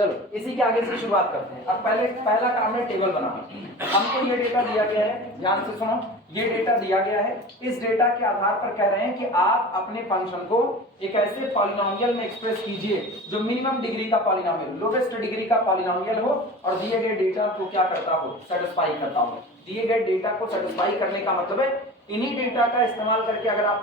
चलो इसी के आगे से शुरुआत करते हैं। अब पहला काम है टेबल बनाना। हमको ये डेटा दिया गया है, ध्यान से सुनो, ये डेटा दिया गया है। इस डेटा के आधार पर कह रहे हैं कि आप अपने फंक्शन को एक ऐसे पॉलिनोमियल में एक्सप्रेस कीजिए जो मिनिमम डिग्री का पॉलिनोमियल, लोवेस्ट डिग्री का पॉलिनोमियल हो और दिए गए डेटा को क्या करता हो, सेटिस्फाई करता हो। दिए गए डेटा को सेटिस्फाई करने का मतलब है इन्हीं डेटा का इस्तेमाल करके अगर आप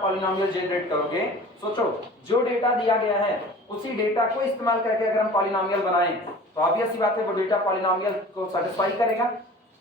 पॉलिनोमियल जनरेट करोगे, सोचो जो डेटा दिया गया है उसी डेटा को इस्तेमाल करके अगर हम पॉलिनोमियल बनाएं तो ऑब्वियस सी बात है वो डेटा पॉलिनोमियल को सेटिस्फाई करेगा।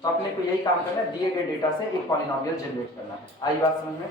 तो अपने को यही काम करना है, दिए गए डेटा से एक पॉलिनोमियल जनरेट करना है। आई बात समझ में?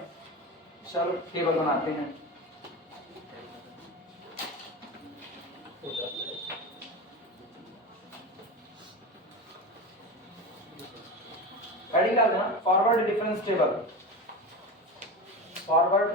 चलो टेबल बनाते हैं। हेडिंग डाल देना, forward difference table. Forward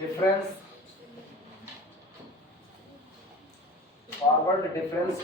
difference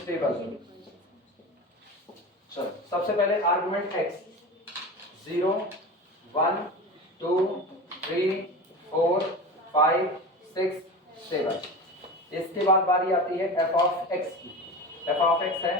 table. चलो सबसे पहले आर्गुमेंट x 0 1 2 3 4 5 6 7। इसके बाद बारी आती है f ऑफ x की। f ऑफ x है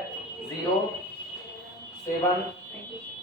0 7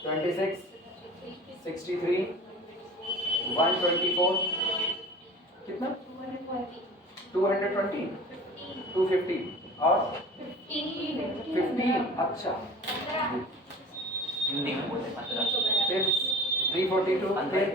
26 63 124 कितना 220 250 और 15। अच्छा हिंदी में बोलते 15 फिर 342 फिर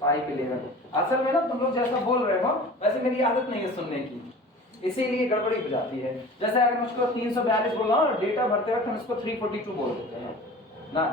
511। असल में ना तुम लोग जैसा बोल रहे हो वैसे मेरी आदत नहीं है सुनने की, इसीलिए गड़बड़ी हो जाती है। जैसे अगर मुझको 342 बोलना हो डेटा भरते वक्त हम इसको 342 बोल देते हैं ना,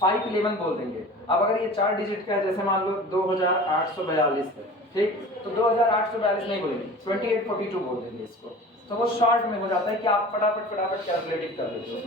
511 बोल देंगे। अब अगर ये 4 डिजिट का है, जैसे मान लो 2842 है, ठीक, तो 2842 नहीं बोलेंगे, 2842 बोल देंगे इसको। तो वो शॉर्ट में हो जाता है कि आप फटाफट कैलकुलेटिंग कर लेते हो।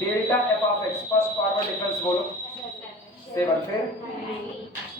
Delta F of x, first forward difference बोलो 7, फिर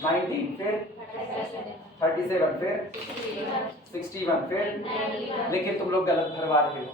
19, फिर 37, फिर 61, फिर लेकिन तुम लोग गलत भरवा रहे हो।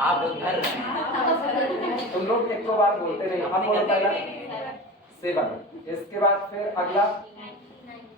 आप भर रहे हैं, तुम लोग एक दो बार बोलते नहीं। हम बोलो पहला 7, इसके बाद फिर अगला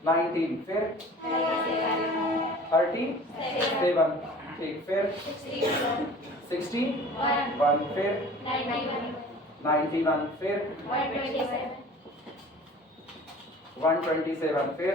19, फिर 37, ठीक, फिर 61, फिर 91, फिर 127, फिर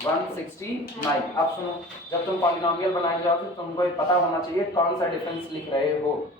169। अब सुनो, जब तुम पॉलिनोमियल बनाए जाओ तो तुमको ये पता होना चाहिए कौन सा डिफरेंस लिख रहे हो,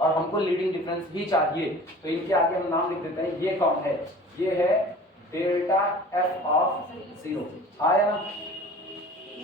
और हमको लीडिंग डिफरेंस ही चाहिए। तो इनके आगे हम नाम लिख देते हैं। ये कौन है? ये है डेल्टा एफ ऑफ 0। आया ना?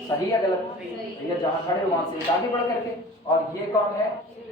सही है गलत? भैया जहां खड़े हो वहां से आगे बढ़ करके। और ये कौन है?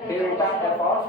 Delta F of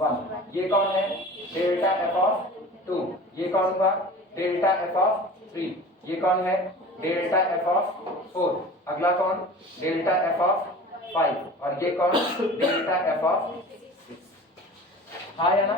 1। ये कौन है? Delta F of 2। ये कौन हुआ? Delta F of 3। ये कौन है? Delta F of 4। अगला कौन? Delta F of 5। और ये कौन? Delta F of 6। हाँ या ना?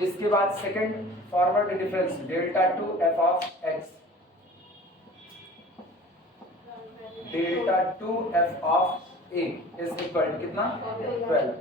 इसके बाद second forward difference delta 2 F of x। Delta 2 F of a is equal to कितना? 12।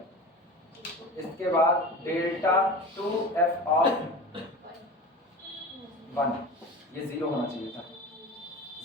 इसके बाद डेल्टा 2 एफ ऑफ 1, ये 0 होना चाहिए था,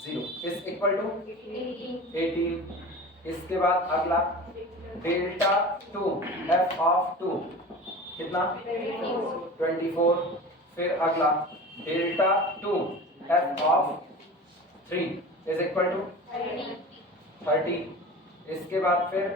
0 इज इक्वल टू 18। इसके बाद अगला डेल्टा 2 एफ ऑफ 2 कितना? 24। फिर अगला delta 2 F of 3 is equal to 30। इसके बाद फिर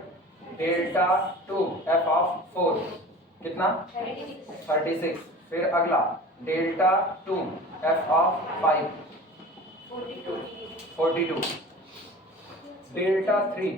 डेल्टा 2 एफ ऑफ 4 कितना? 36। फिर अगला delta 2 F of 5 42। Delta 3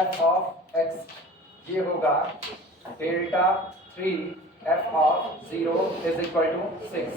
F of x, ये होगा delta 3 F of 0 is equal to 6।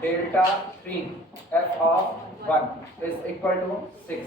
Delta 3 F of 1 is equal to 6।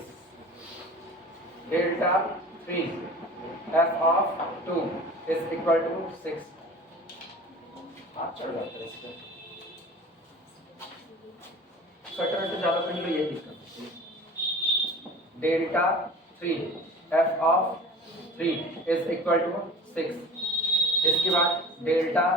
Delta 3 F of 2 is equal to 6। आप चढ़ जाते हैं इसके कटर से ज्यादा कहीं भी यही दिक्कत। Delta 3 F of 3 is equal to 6। इसके बाद delta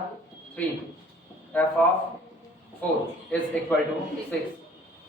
3 F of 4 is equal to 6।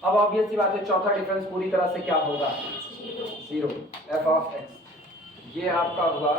अब ऑब्वियस सी बात है चौथा डिफरेंस पूरी तरह से क्या होगा, जीरो। एफ ऑफ एक्स ये आपका हुआ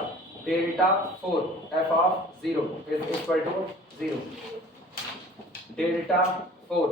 delta 4 F of 0 is equal to 0, delta 4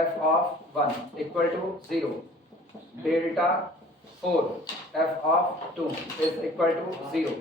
F of 1 equal to 0, delta 4 F of 2 is equal to 0,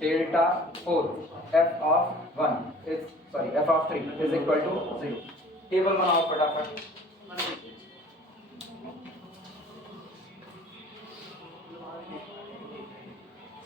delta 4 F of 1 is sorry F of 3 is equal to 0। Table बनाओ फटाफट।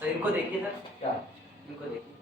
Sir इनको देखिए sir, क्या इनको देखिए।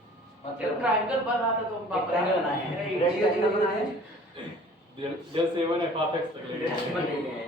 मतलब ट्रायंगल बना था तो एक ट्रायंगल बनाए हैं, रेडी ट्रायंगल बनाए हैं। del 7 f of x तक ले गए।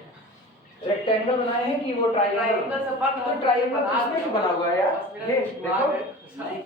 रेक्टेंगल बनाए हैं कि वो ट्रायंगल से बन तो ट्रायंगल उसमें क्यों बना हुआ है यार, ये देखो नहीं,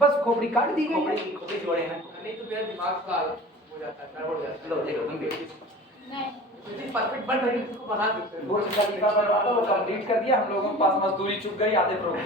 बस खोपड़ी काट दी गई है। खोपड़ी खोपड़ी जोड़े हैं। नहीं तो मेरा दिमाग का हो जाता है, गड़बड़ हो जाता लो देखो कंप्लीट। है। इतनी परफेक्ट बन रही है, उसको बना देते हैं। बुर्ज खलीफा बनवाता वो कंप्लीट कर दिया, हम लोगों के पास मजदूरी चुक गई आधे प्रो की।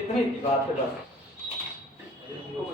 इतनी सी बात है बस। इसको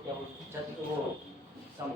क्या बोलते हैं? अच्छा तो वो सम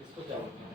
इसको क्या बोलते हैं?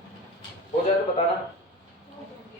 हो जाए तो बताना।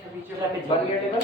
रैपिड बन गया टेबल,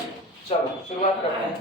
चलो शुरुआत करते हैं।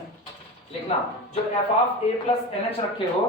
लिखना जो f of a plus N रखे हो,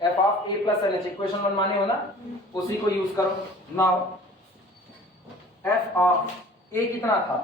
f of a plus N equation 1 माने हो ना, उसी को यूज करो। नाउ f ऑफ a कितना था,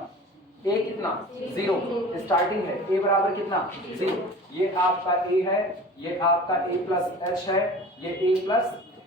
a कितना 0, स्टार्टिंग है a बराबर कितना 0, ये आपका a है, ये आपका a प्लस h है, ये a प्लस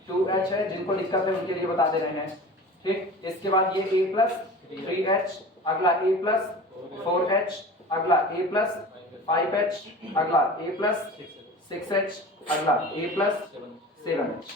2h है, जिनको दिक्कत है उनके लिए बता दे रहे हैं। ठीक, इसके बाद ये a प्लस 3h, अगला a प्लस 4h, अगला a प्लस 5h, अगला a प्लस 6h, अगला a प्लस 7h।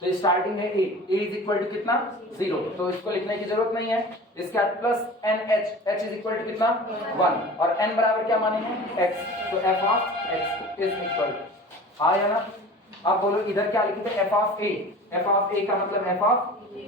तो स्टार्टिंग है a इज इक्वल टू कितना 0, तो इसको लिखने की जरूरत नहीं है। इसके बाद plus nh, h is equal to कितना 1 और n बराबर क्या मानेंगे x, तो f of x is equal to आया ना। अब बोलो इधर क्या लिखे थे f ऑफ a का मतलब f ऑफ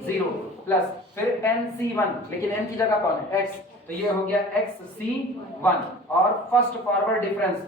0 प्लस फिर nc1, लेकिन n की जगह कौन है x, तो ये हो गया xc1 और first forward difference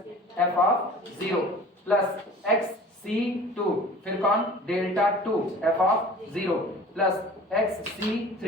f of 0 plus xc2, फिर कौन delta 2 f of 0 plus xc3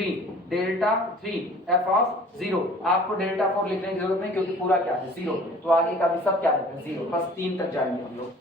delta 3 f of 0। आपको डेल्टा 4 लिखने की जरूरत नहीं क्योंकि पूरा क्या है 0, तो आगे का भी सब क्या है 0, बस 3 तक जाएंगे हम लोग।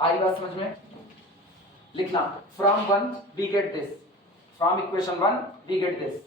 आई बात समझ में? लिखना from 1 we get this, from equation 1 we get this.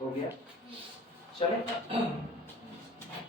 हो गया, चले।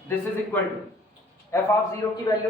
This is equal to f of 0 की वैल्यू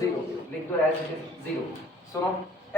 0, लिख दो एज इट इज 0। सुनो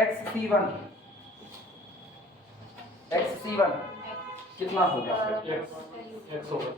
xc1 कितना हो गया, x होगा।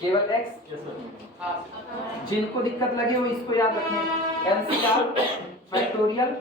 केवल x। Yes sir। जिनको दिक्कत लगे वो इसको याद रखें, n का factorial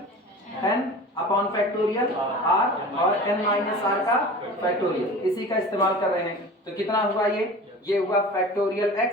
n upon factorial r और n माइनस r का फैक्टोरियल, इसी का इस्तेमाल कर रहे हैं। तो कितना हुआ ये हुआ फैक्टोरियल x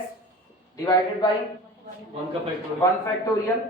डिवाइडेड बाई 1 का फैक्टोरियल 1 फैक्टोरियल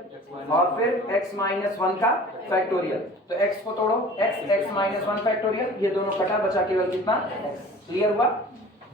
और फिर x माइनस 1 का फैक्टोरियल। तो x को तोड़ो, x माइनस 1 फैक्टोरियल, ये दोनों कटा, बचा केवल कितना x। क्लियर हुआ?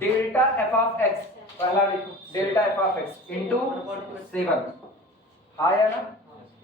डेल्टा f ऑफ x, पहला लिखो delta f of x into 7 आया ना।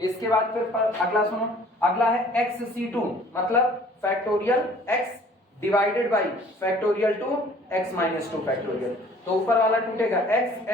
इसके बाद फिर अगला सुनो, अगला है xc2 मतलब factorial x divided by factorial 2 x minus 2 factorial. तो ऊपर वाला टूटेगा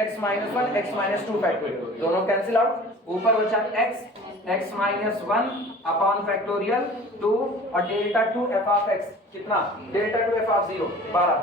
x minus 1 x minus 2 factorial, दोनों कैंसिल आउट, ऊपर बचा x माइनस 1 अपॉन फैक्टोरियल 2 और डेल्टा 2 f ऑफ x कितना, डेल्टा 2 f ऑफ 0 12,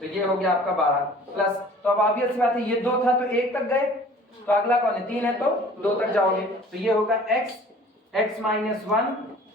तो ये हो गया आपका 12 प्लस। तो अब ऑब्वियस बात है ये 2 था तो 1 तक गए, तो अगला कौन है 3 है तो 2 तक जाओगे, तो ये होगा x minus 1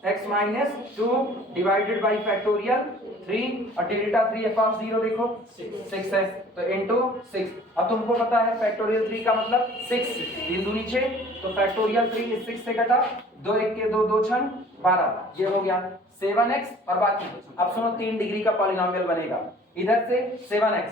x minus 2 divided by factorial 3 और डेल्टा 3 f ऑफ 0 देखो 6 है तो इनटू 6। अब तुमको पता है फैक्टोरियल 3 का मतलब 6, 3 दूनी 6, तो फैक्टोरियल 3 इस 6 से कटा, 2 1 के 2 2 6 12, ये हो गया 7x। और बाकी अब सुनो 3 डिग्री का पॉलिनोमियल बनेगा, इधर से 7x,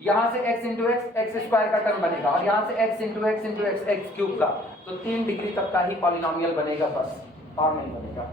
यहाँ से x इंटू एक्स स्क्वायर का टर्म बनेगा, और यहाँ से x into x x cube का, तो 3 डिग्री तक का ही पॉलिनोमियल बनेगा बस, और नहीं बनेगा।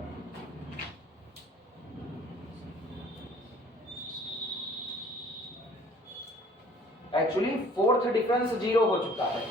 एक्चुअली फोर्थ डिफरेंस 0 हो चुका है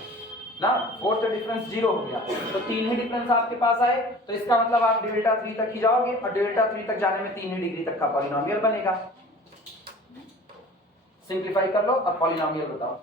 ना, फोर्थ डिफरेंस 0 हो गया, तो 3 ही डिफरेंस आपके पास आए, तो इसका मतलब आप डेल्टा 3 तक ही जाओगे, और डेल्टा 3 तक जाने में 3 ही डिग्री तक का पॉलिनोमियल बनेगा। सिंप्लीफाई कर लो और पॉलिनोमियल बताओ,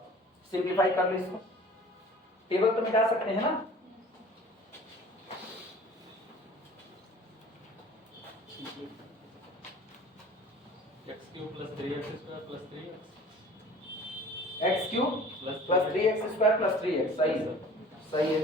सिंप्लीफाई कर लो इसको, टेबल तो मिटा सकते हैं ना। x cube plus 3x square plus 3x x cube plus 3x square plus 3x, सही है, सही है।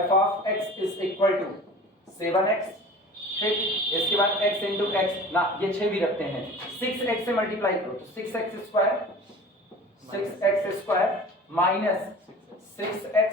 f of x is equal to 7x, ठीक, इसके बाद x इंटू एक्स ना, ये 6 भी रखते हैं, 6x से मल्टीप्लाई करो तो 6x स्क्वायर माइनस 6x,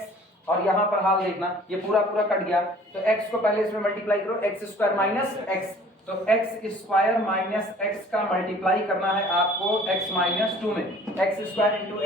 और यहाँ पर हाल देखना, ये पूरा पूरा कट गया, तो x को पहले इसमें मल्टीप्लाई करो, x स्क्वायर माइनस x, तो x स्क्वायर माइनस x का मल्टीप्लाई करना है आपको x माइनस 2 में, x square into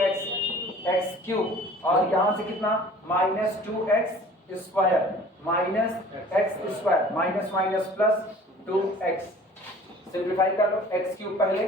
x cube, और यहाँ से कितना minus 2x square minus x square, minus minus plus 2x, simplify कर लो, x क्यूब पहले,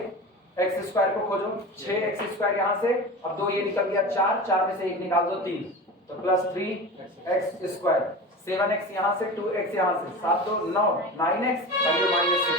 x स्क्वायर को खोजो, 6x स्क्वायर यहाँ से, अब 2 ये निकल गया 4, 4 में से 1 निकाल दो 3, तो प्लस 3x स्क्वायर, 7x यहाँ से, 2x यहाँ से, 7 2 9, 9x और ये माइनस 6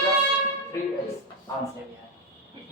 प्लस 3x आंसर।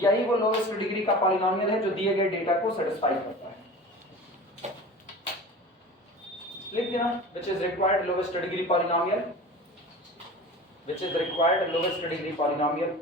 यही वो लोवेस्ट डिग्री का पॉलिनोमियल है जो दिए गए डेटा को सेटिस्फाई करता है। लिख देना, which is required lowest degree polynomial, which is required lowest degree polynomial।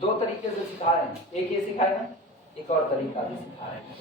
दो तरीके से सिखा रहे हैं, एक ये सिखाए ना, एक और तरीका भी सिखा रहे हैं।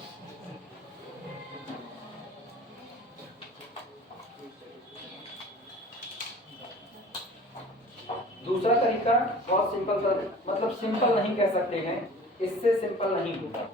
दूसरा तरीका बहुत सिंपल, मतलब सिंपल नहीं कह सकते हैं, इससे सिंपल नहीं होगा,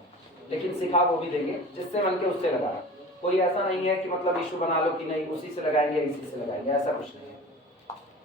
लेकिन सिखा वो भी देंगे, जिससे मन के उससे लगा। कोई ऐसा नहीं है कि मतलब इशू बना लो कि नहीं उसी से लगाएंगे इसी से लगाएंगे, ऐसा कुछ नहीं है।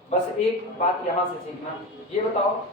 बस एक बात यहाँ से सीखना, ये बताओ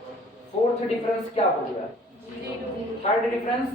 फोर्थ डिफरेंस क्या हो गया, थर्ड डिफरेंस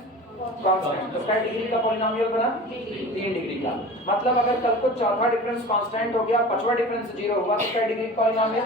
कांस्टेंट, तो क्या डिग्री का पॉलिनोमियल बना 3 डिग्री का, मतलब अगर कल को चौथा डिफरेंस कांस्टेंट हो गया, पांचवा डिफरेंस 0 हुआ, तो क्या डिग्री का पॉलिनोमियल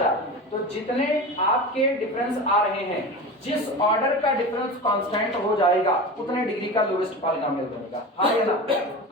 4। तो जितने आपके डिफरेंस आ रहे हैं, जिस ऑर्डर का डिफरेंस कांस्टेंट हो जाएगा उतने डिग्री का लोवेस्ट पॉलिनोमियल बनेगा, हाँ या ना।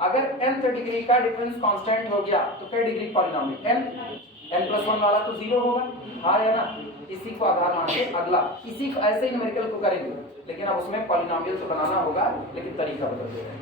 अगर nth डिग्री का डिफरेंस कांस्टेंट हो गया तो क्या डिग्री पॉलिनोमियल n+1 वाला तो 0 होगा, हाँ या ना। इसी को आधार मान के अगला, इसी को ऐसे ही न्यूमेरिकल को करेंगे, लेकिन अब उसमें पॉलिनोमियल तो बनाना होगा, लेकिन तरीका बदल देंगे।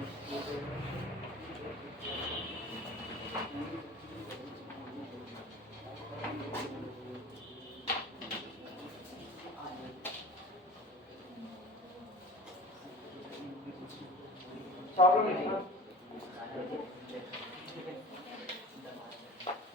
प्रॉब्लम लिखना,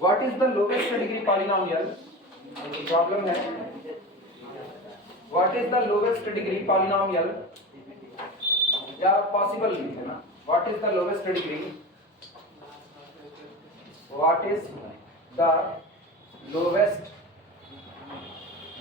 what is the lowest degree polynomial, problem है what is the lowest degree polynomial, या पॉसिबल लिखे ना, what is the lowest degree, what is the lowest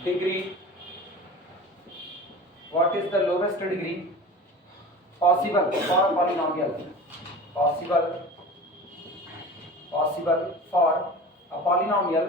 degree, what is the lowest degree possible for polynomial, possible for a polynomial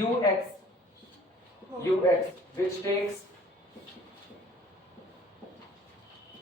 ux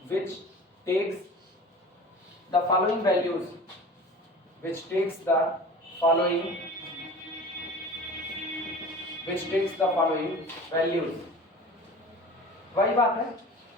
which takes the following values, which takes the following which takes the following values। वही बात है,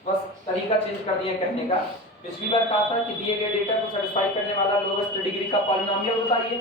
बस तरीका change कर दिया कहने का। पिछली बार कहा था कि दिए गए डेटा को सेटिस्फाई करने वाला लोवेस्ट डिग्री का पॉलिनोमियल बताइए।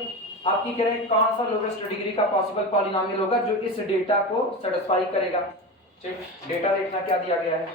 आपकी कह रहे हैं कौन सा लोवेस्ट डिग्री का पॉसिबल पॉलिनोमियल होगा जो इस डेटा को सेटिस्फाई करेगा। ठीक, डेटा देखना क्या दिया गया है।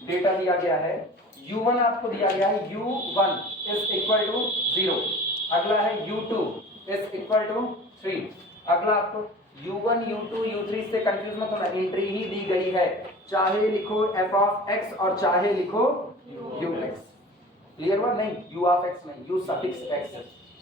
डेटा दिया गया है u1 आपको दिया गया है u1 इज इक्वल टू 0, अगला है u2 इज इक्वल टू 3, अगला आपको u1 u2 u3 से कंफ्यूज मत होना, एंट्री ही दी गई है, चाहे लिखो f ऑफ x और चाहे लिखो ux। क्लियर हुआ? नहीं u ऑफ x नहीं, u सफिक्स x।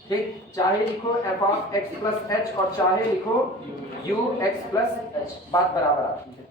ठीक, चाहे लिखो f of x plus h और चाहे लिखो ux प्लस h, बात बराबर आती है।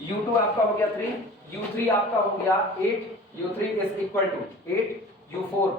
u2 आपका हो गया 3, u3 आपका हो गया 8, u3 is equal to 8, u4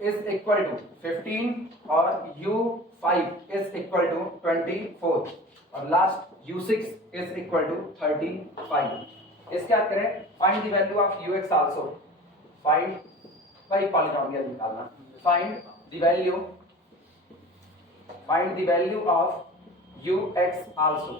is equal to 15 और u5 इज इक्वल टू 24 और last u6 is equal to 35। इसके क्या करें, find the value of ux also. Find भाई पॉलिनोमियल निकालना, find the value of ux also.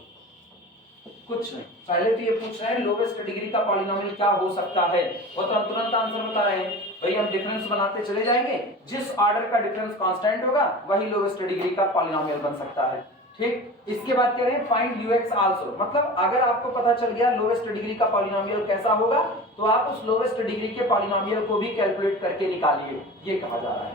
कुछ नहीं, पहले तो ये पूछ रहे हैं लोवेस्ट डिग्री का पॉलिनोमियल क्या हो सकता है, वो तो हम तुरंत आंसर बता रहे हैं। भाई हम डिफरेंस बनाते चले जाएंगे, जिस ऑर्डर का डिफरेंस कांस्टेंट होगा वही लोवेस्ट डिग्री का पॉलिनोमियल बन सकता है। ठीक, इसके बाद कह रहे हैं फाइंड ux आल्सो, मतलब अगर आपको पता चल गया लोवेस्ट डिग्री का पॉलिनोमियल कैसा होगा तो आप उस लोवेस्ट डिग्री के पॉलिनोमियल को भी कैलकुलेट करके निकालिए, ये कहा जा रहा है।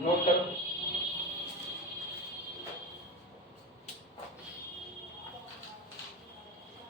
नोट करो,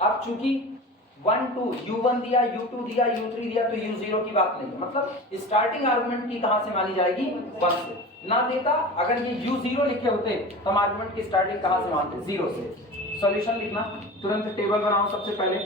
अब चूंकि 1 2 u1 दिया, u2 दिया, u3 दिया तो u0 की बात नहीं है, मतलब स्टार्टिंग आर्गुमेंट की कहां से मानी जाएगी, 1 से। ना देता, अगर ये u0 लिखे होते तो हम आर्गुमेंट की स्टार्टिंग कहां से मानते, 0 से। सॉल्यूशन लिखना, तुरंत टेबल बनाओ। सबसे पहले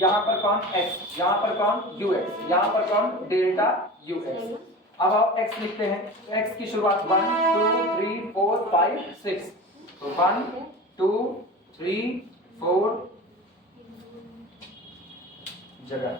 यहां पर कौन x, यहां पर कौन ux, यहां पर कौन डेल्टा ux। अब आप x लिखते हैं, x की शुरुआत 1 2 3 4 5 6, तो 1 2 3 4 जगह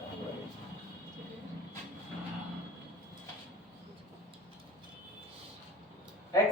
x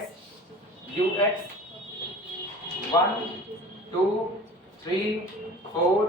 ux 1 2 3 4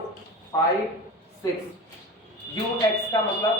5 6, ux का मतलब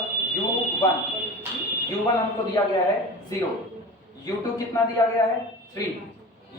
u1 हमको दिया गया है 0, u2 कितना दिया गया है 3,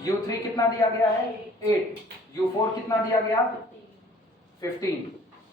u3 कितना दिया गया है 8, u4 कितना दिया गया 15,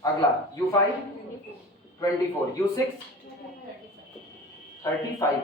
अगला u5 24, u6 35।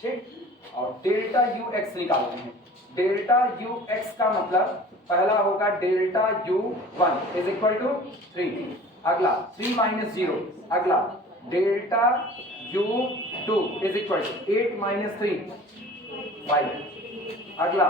ठीक, और डेल्टा ux निकालते हैं। डेल्टा ux का मतलब पहला होगा delta u1 is equal to 3, अगला 3 माइनस 0, अगला delta u2 is equal to 8 minus 3 5, अगला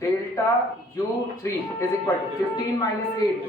delta u3 is equal to 15 minus 8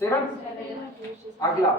7, अगला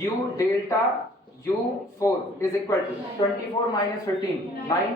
u delta u4 is equal to 24 minus 15 9,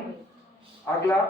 अगला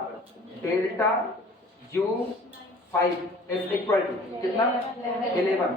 delta u5 is equal to कितना 11,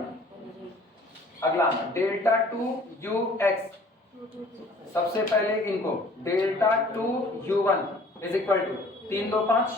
अगला डेल्टा 2ux, सबसे पहले इनको delta 2u1 is equal to 3 2 5,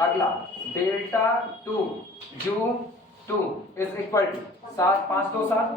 अगला delta 2u2 is equal to 7 5 2 7,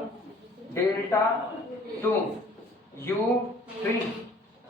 डेल्टा 2u3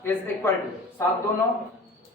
इज इक्वल टू 7 2 9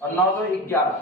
और 9 2 11,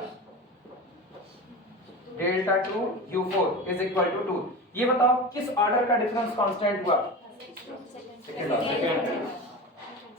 delta 2u4 is equal to 2। ये बताओ किस ऑर्डर का डिफरेंस कांस्टेंट हुआ,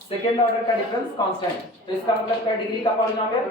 सेकेंड ऑर्डर का डिफरेंस कांस्टेंट, तो इसका मतलब क्या डिग्री का पॉलिनोमियल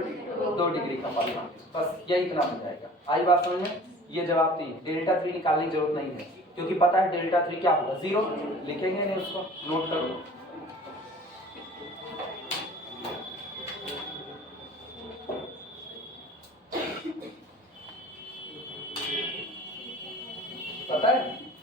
2 डिग्री का पॉलिनोमियल, बस यही इतना बन जाएगा। आई बात समझ में, ये जवाब नहीं, डेल्टा 3 निकालने की जरूरत नहीं है क्योंकि पता है डेल्टा 3 क्या होगा 0, लिखेंगे नहीं उसको, नोट करो। पता है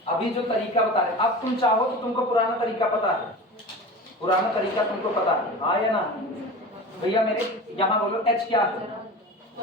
अभी जो तरीका बता रहे, अब तुम चाहो तो तुमको पुराना तरीका पता है, पुराना तरीका तुमको पता है, हाँ या ना भैया मेरे, यहाँ बोलो h क्या है,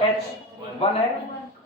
h 1 है,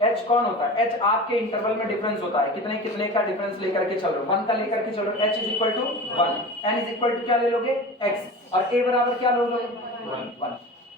h कौन होता है, h आपके इंटरवल में डिफरेंस होता है, कितने कितने का डिफरेंस लेकर के चलो, 1 का लेकर के चलो, h is equal to 1, n is equal to क्या ले लोगे x, और a बराबर क्या लोगे 1।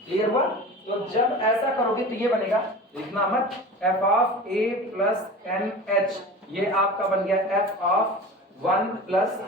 क्लियर हुआ? तो जब ऐसा करोगे तो ये बनेगा, लिखना मत, f of a plus N H, ये आपका बन गया f ऑफ 1 प्लस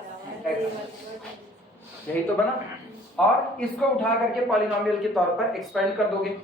x, यही तो बना। और इसको उठा करके पॉलिनोमियल के तौर पर एक्सपेंड कर दोगे,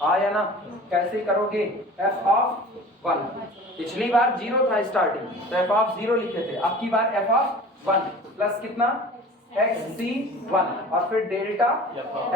हाँ या ना? कैसे करोगे? f ऑफ 1, पिछली बार 0 था स्टार्टिंग तो f ऑफ 0 लिखे थे, अब की बार f ऑफ 1 प्लस कितना xc1 और फिर delta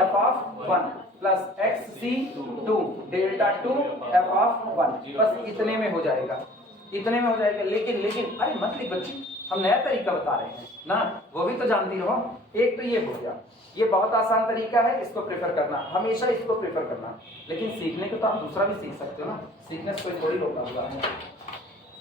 f of 1 plus xc2 delta 2 f of 1, बस इतने में हो जाएगा, इतने में हो जाएगा। लेकिन अरे मत लिख बच्ची, हम नया तरीका बता रहे हैं ना, वो भी तो जानती रहो। एक तो ये हो गया, ये बहुत आसान तरीका है, इसको प्रेफर करना, हमेशा इसको प्रेफर करना। लेकिन सीखने को तो आप दूसरा भी सीख सकते हो ना, सीखने से कोई थोड़ी रोका हुआ है।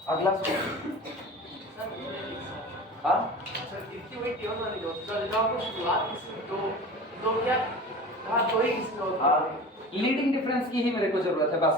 अगला हाँ सर कितनी हुई टेबल वाली जो आपको शुरुआत किसने दो क्या कहा, दो ही किसने हाँ, लीडिंग डिफरेंस की ही मेरे को जरूरत है बस।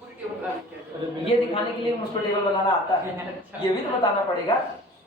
पूरी टेबल बना दी ये दिखाने के लिए मुझको टेबल बनाना आता है, ये भी तो बताना पड़ेगा।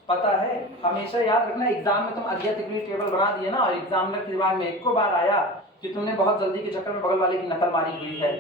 पता है, हमेशा याद रखना, एग्जाम में तुम अगली तिगली टेबल बना दिए ना, और एग्जाम में दिमाग में एक को बार आया कि तुमने बहुत जल्दी के चक्कर में बगल वाले की नकल मारी हुई है,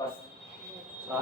बस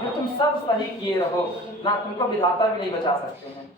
जो तुम सब सही किए रहो ना, तुमको विधाता भी नहीं बचा सकते हैं।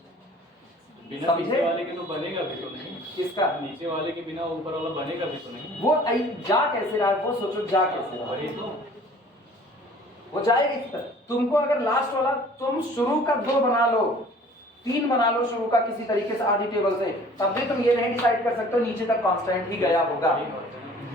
बिना नीचे वाले के तो बनेगा भी तो नहीं, किसका? नीचे वाले के बिना ऊपर वाला बनेगा भी तो नहीं। वो जा कैसे रहा है, वो सोचो, जा कैसे रहा वही है, तो वो जाएगा इस तरह। तुमको अगर लास्ट वाला, तुम शुरू का 2 बना लो, 3 बना लो शुरू का किसी तरीके से आधी टेबल से, तब भी तुम ये नहीं डिसाइड कर सकते हो नीचे तक कांस्टेंट ही गया होगा,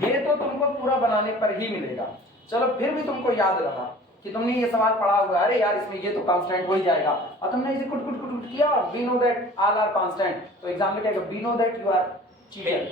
ये तो तुमको पूरा बनाने पर ही मिलेगा। चलो फिर भी तुमको याद रहा कि तुमने ये सवाल पढ़ा हुआ है, अरे यार इसमें ये तो कांस्टेंट हो ही जाएगा, और तुमने इसे कुट कुट कुट कुट किया, we know that all are constant, तो एग्जाम में क्या कहेगा, we know that you are cheater,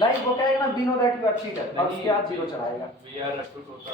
नहीं वो कहेगा ना we know that you are cheater, और उसके बाद 0 चढ़ाएगा। वी आर रट्टू होता,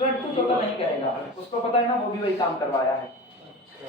रट्टू तो नहीं कहेगा, उसको पता है ना वो भी वही काम करवाया है।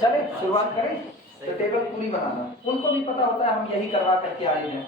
चले शुरुआत करें, तो टेबल पूरी बनाना, उनको भी पता होता है हम यही करवा करके आए हैं,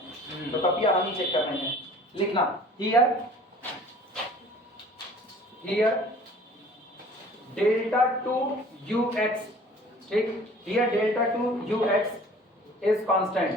तो कॉपियां हम ही चेक कर रहे हैं। लिखना हियर डेल्टा 2 ux, ठीक, here delta 2 ux is constant.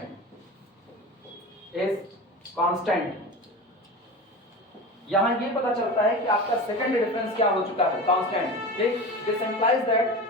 यहां ये पता चलता है कि आपका सेकंड डिफरेंस क्या हो चुका है, कांस्टेंट, ठीक। This implies that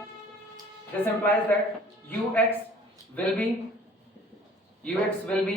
ux will be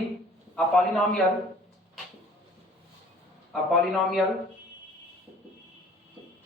a polynomial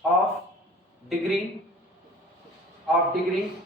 of degree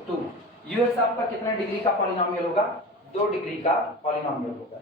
2। ux आपका कितने डिग्री का पॉलिनोमियल होगा, 2 डिग्री का पॉलिनोमियल होगा,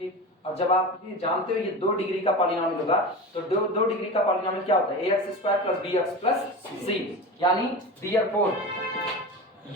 ठीक। और जब आप ये जानते हो ये 2 डिग्री का पॉलिनोमियल होगा, तो 2 डिग्री का पॉलिनोमियल क्या होता है, ax² + bx + c, यानी therefore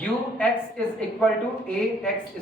ux is equal to ax²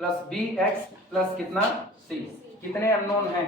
+ bx + कितना c। कितने अननोन हैं,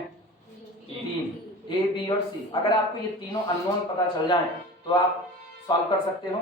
3, a b और c। अगर आपको ये तीनों अननोन पता चल जाएं तो आप सॉल्व कर सकते हो,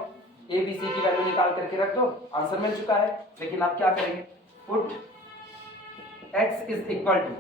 a b c की वैल्यू निकाल करके रख दो, आंसर मिल चुका है। लेकिन आप क्या करेंगे, put x is equal to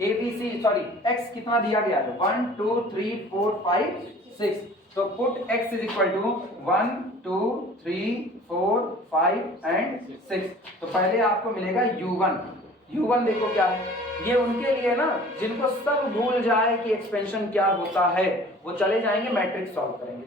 a b c, sorry x कितना दिया गया है, 1 2 3 4 5 6, तो put x is equal to 1 2 3 4 5 and 6। तो पहले आपको मिलेगा u1 देखो क्या है, ये उनके लिए ना जिनको सब भूल जाए कि एक्सपेंशन क्या होता है, वो चले जाएंगे मैट्रिक्स सॉल्व करेंगे।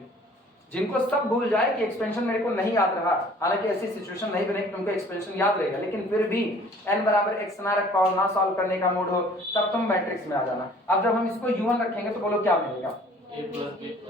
जिनको सब भूल जाए कि एक्सपेंशन मेरे को नहीं याद रहा, हालांकि ऐसी सिचुएशन नहीं बने कि तुमको एक्सपेंशन याद रहेगा, लेकिन फिर भी n = x ना रख पाओ, ना सॉल्व करने का मूड हो, तब तुम मैट्रिक्स में आ जाना। अब जब हम इसको u1 रखेंगे तो बोलो क्या मिलेगा,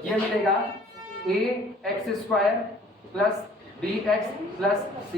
ये मिलेगा ax² + bx + c।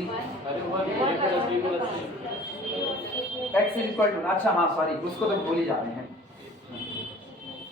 x is equal to, अच्छा हाँ सॉरी उसको तो भूल ही जा रहे हैं,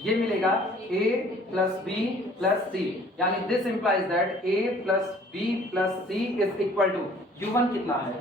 ये मिलेगा a + b + c, यानी this implies that a + b + c is equal to u1 कितना है,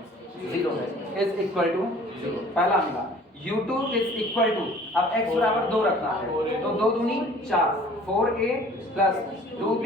0 है, इज इक्वल टू 0, पहला मिला। u2 इज इक्वल टू, अब x = 2 रखना है, तो 2 दूनी 4, 4a + 2b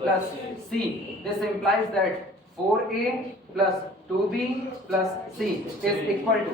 + c, this implies that 4a + 2b + c is equal to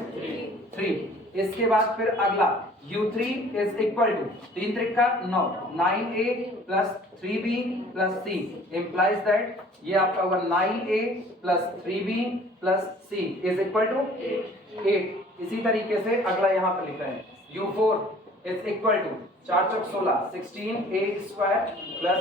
3। इसके बाद फिर अगला u3 इज इक्वल टू 3 3 का 9, 9a + 3b + c implies that ये आपका होगा 9a + 3b + c is equal to 8। इसी तरीके से अगला यहाँ पे लिख रहे हैं u4 इज इक्वल टू 4 चौक 16 16a square plus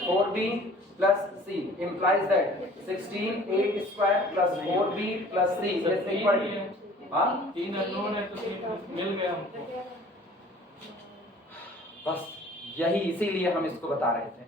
4b plus c implies that 16a square plus 4b plus c is equal to हां 3 अननोन है तो 3 मिल गए हमको। बस यही इसीलिए हम इसको बता रहे थे।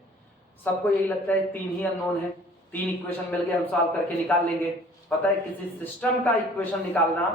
सबको यही लगता है 3 ही अननोन है, 3 इक्वेशन मिल गए हम सॉल्व करके निकाल लेंगे। पता है किसी सिस्टम का इक्वेशन निकालना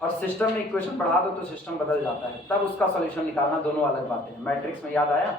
और सिस्टम में इक्वेशन बढ़ा दो तो सिस्टम बदल जाता है, तब उसका सॉल्यूशन निकालना दोनों अलग बातें हैं। मैट्रिक्स में याद आया?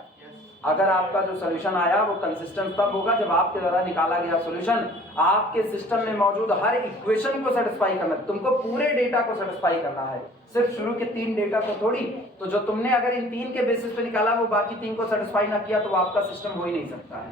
अगर आपका जो सॉल्यूशन आया वो कंसिस्टेंट तब होगा जब आपके द्वारा निकाला गया सॉल्यूशन आपके सिस्टम में मौजूद हर इक्वेशन को सेटिस्फाई करना है। तुमको पूरे डेटा को सेटिस्फाई करना है, सिर्फ शुरू के 3 डेटा को थोड़ी। तो जो तुमने अगर इन 3 के बेसिस पे निकाला वो बाकी 3 को सेटिस्फाई ना किया तो वो आपका सिस्टम हो ही नहीं सकता है।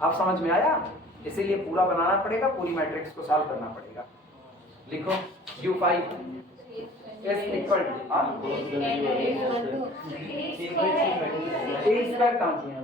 आप समझ में आया? इसीलिए पूरा बनाना पड़ेगा, पूरी मैट्रिक्स को सॉल्व करना पड़ेगा। लिखो U5 is equal to a square कहाँ किया है?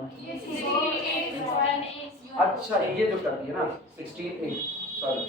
अच्छा ये जो कर दिया ना 16a, सॉरी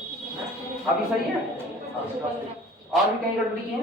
अभी सही है? और भी कहीं गड़बड़ी की है?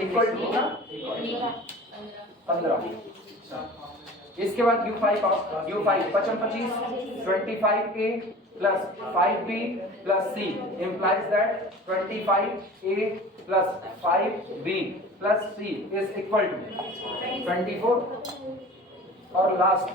इक्वल टू ना 15। इसके बाद U5 55 25a plus 5b plus c implies that 25a plus 5b plus c is equal to 24। और last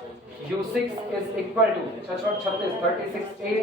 U6 is equal to 36a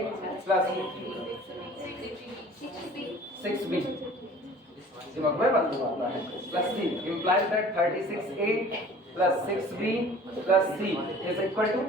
plus 6b दिमाग में बंद होता है plus c implies that 36a plus 6b plus c is equal to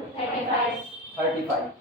35।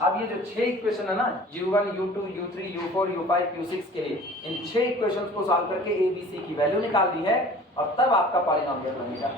अब ये जो 6 equation है ना U1, U2, U3, U4, U5, U6 के लिए इन 6 इक्वेशंस को सॉल्व करके A, B, C की वैल्यू निकाल दी है और तब आपका पॉलिनोमियल बनेगा।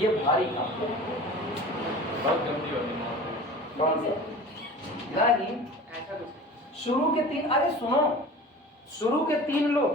ये भारी काम है। बहुत गंदी वाली है। कौन सा? नहीं शुरू के 3, अरे सुनो, शुरू के 3 लो,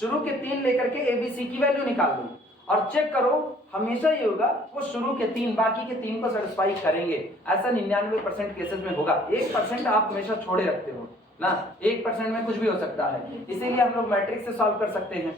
शुरू के 3 लेकर के A, B, C की वैल्यू निकाल दो और चेक करो हमेशा ये होगा वो शुरू के 3 बाकी के 3 को सेटिस्फाई करेंगे। ऐसा 99% केसेस में होगा। 1% आप हमेशा छोड़े रखते हो ना, 1% में कुछ भी हो सकता है। इसीलिए हम लोग मैट्रिक्स से सॉल्व कर सकते हैं।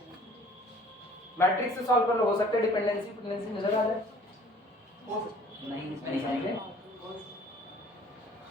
मैट्रिक्स से सॉल्व कर लो, हो सकता है डिपेंडेंसी नजर आ जाए। नहीं समझे?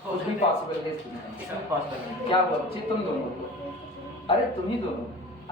कुछ भी पॉसिबल है क्या हुआ बच्चे? तुम दोनों, अरे तुम ही दोनों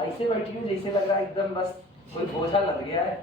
ऐसे बैठी हो जैसे लग रहा है एकदम बस कोई बोझा लग गया है।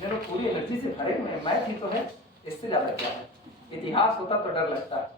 मेरे पूरी एनर्जी से भरे हुए हैं। मैथ ही तो है, इससे ज्यादा क्या है? इतिहास होता तो डर लगता है,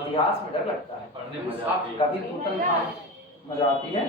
इतिहास में डर लगता है। पढ़ने मजा आती है। कभी तूतनखामन मजा आती है।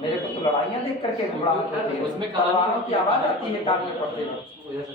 मेरे को तो लड़ाइयां देख करके घबराहट होती है, उसमें तलवारों की आवाज आती है कान में पड़ते हुए।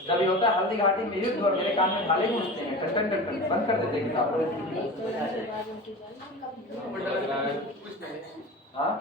जब ये होता है हल्दी घाटी में युद्ध और मेरे कान में भाले गूंजते हैं, टन टन टन टन, बंद कर देते हैं किताब। हाँ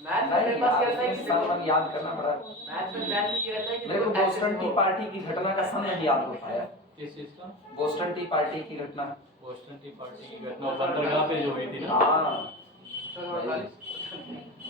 मैथ मेरे पास क्या है कि सामान याद करना पड़ा। मैथ में ये रहता है कि मेरे को बोस्टन टी पार्टी की घटना का समय याद होता है। किस चीज का? बोस्टन टी पार्टी की घटना। बोस्टन टी पार्टी की घटना बंदरगाह पे जो हुई थी ना। हाँ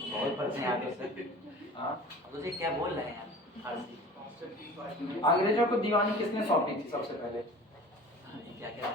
बहुत पढ़ते हैं आप इससे। हाँ अब उसे क्या बोल रहे हैं आप? फारसी अंग्रेजों को दीवानी किसने सौंपी थी सबसे पहले? क्या क्या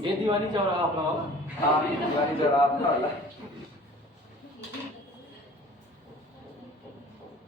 ये दीवानी चौराहा अपना वाला। हाँ दीवानी जरा अपना वाला।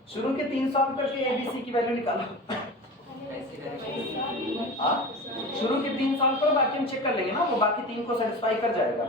शुरू के 3 सॉल्व करके ABC की वैल्यू निकालो। हाँ शुरू के 3 सॉल्व करो, बाकी हम चेक कर लेंगे ना, वो बाकी 3 को सेटिस्फाई कर जाएगा।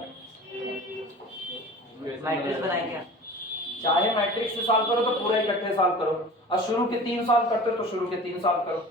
मैट्रिक्स बनाए क्या? चाहे मैट्रिक्स से सॉल्व करो तो पूरा इकट्ठे सॉल्व करो, और शुरू के 3 सॉल्व करते हो तो शुरू के 3 सॉल्व करो।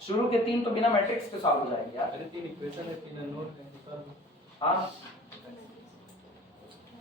शुरू के 3 तो बिना मैट्रिक्स के सॉल्व हो जाएंगे यार। अरे 3 इक्वेशन है, 3 अननोन है। हाँ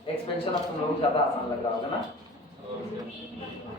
एक्सपेंशन अब तुम लोगों को ज्यादा आसान लग रहा होगा ना?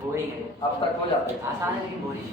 बोरिंग है। अब तक हो जाते हैं आसान है लेकिन बोरिंग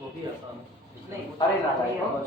वो भी आसान है। नहीं। अरे ना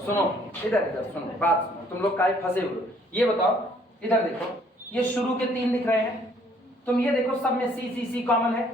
सुनो, इधर इधर सुनो, बात सुनो, तुम लोग काहे फंसे हुए? ये बताओ, इधर देखो, ये शुरू के 3 दिख रहे हैं, तुम ये देखो सब में C कॉमन है,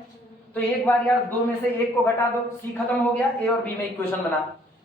तो एक बार यार 2 में से 1 को घटा दो, C खत्म हो गया, A और B में इक्वेशन बना।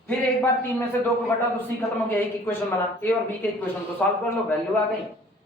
फिर एक बार 3 में से 2 को घटा दो, C खत्म हो गया, 1 इक्वेशन बना। A और B के इक्वेशन को सॉल्व कर लो, वैल्यू आ गई,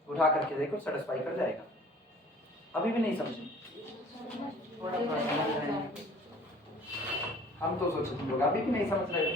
उठा करके देखो सेटिस्फाई कर जाएगा। अभी भी नहीं समझे? हम तो सोचे तुम लोग अभी भी नहीं समझ रहे हो।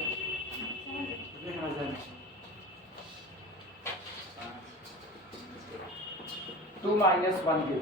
2 माइनस 1 गिव।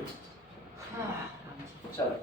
चलो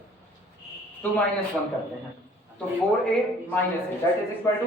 2 माइनस 1 करते हैं तो 4a minus a that is equal to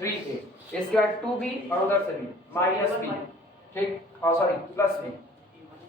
3a। इसके बाद 2b और उधर से b माइनस b, ठीक, और sorry plus b,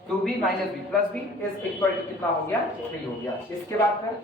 2b minus b plus b is equal to कितना हो गया 3 हो गया। इसके बाद फिर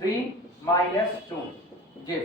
3 माइनस 2 गिव,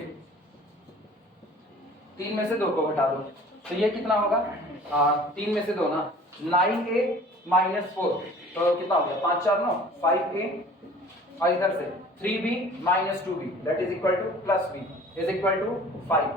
3 में से 2 को घटा दो तो ये कितना होगा 3 में से 2 ना 9a माइनस 4 तो कितना हो गया 5 4 9 5a और इधर से 3b minus 2b that is equal to plus b is equal to 5।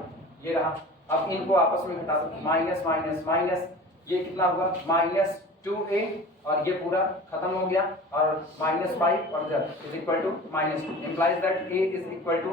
ये रहा, अब इनको आपस में घटा दो माइनस माइनस माइनस, ये कितना हुआ माइनस 2a और ये पूरा खत्म हो गया और माइनस 5 और इधर is equal to minus 2 implies that a is equal to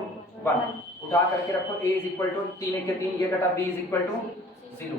1। उठा करके रखो a इज इक्वल टू 3 1 के 3 ये कटा b is equal to 0,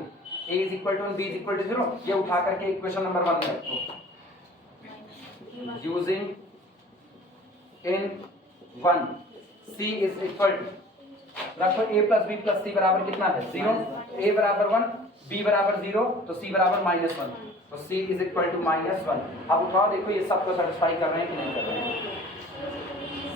a is equal to b is equal to 0। ये उठा करके इक्वेशन नंबर 1 में रखो using in 1 c is equal to रखो a plus b plus c बराबर कितना है 0, a बराबर 1 b बराबर 0 तो c बराबर माइनस 1 तो c is equal to minus 1। अब उठाओ देखो ये सबको सेटिस्फाई कर रहे हैं कि नहीं कर रहे हैं,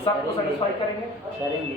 सबको सेटिस्फाई करेंगे करेंगे।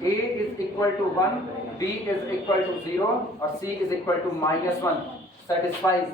a is equal to 1 b is equal to 0 और c is equal to minus 1 satisfies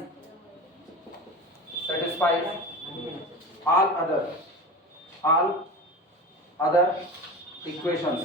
all other equations।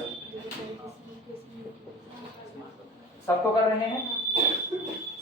सबको कर रहे हैं,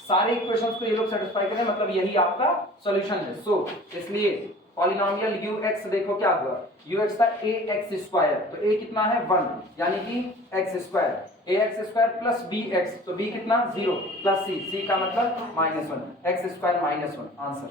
सारे इक्वेशंस को ये लोग सेटिस्फाई करें मतलब यही आपका सॉल्यूशन है। सो इसलिए पॉलिनोमियल ux देखो क्या हुआ ux था ax स्क्वायर तो a कितना है 1 यानी कि x square ax square plus bx तो b कितना 0 प्लस c का मतलब minus 1 x square minus 1 answer,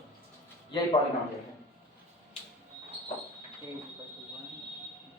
यही पॉलिनोमियल है।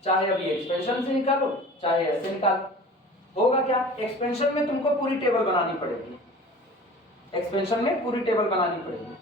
चाहे अभी एक्सपेंशन से निकालो चाहे ऐसे निकालो, होगा क्या एक्सपेंशन में तुमको पूरी टेबल बनानी पड़ेगी, एक्सपेंशन में पूरी टेबल बनानी पड़ेगी,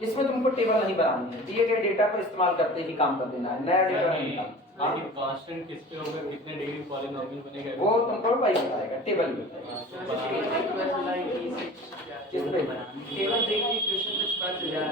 इसमें तुमको टेबल नहीं बनानी है, दिए गए डेटा को इस्तेमाल करते ही काम कर देना है, नया डेटा नहीं निकालना। आप कांस्टेंट किस पे होगा कितने डिग्री पॉलिनोमियल बनेगा वो तुमको वही बताएगा टेबल में किस पे टेबल देखिए इक्वेशन में स्क्वायर चल रहा है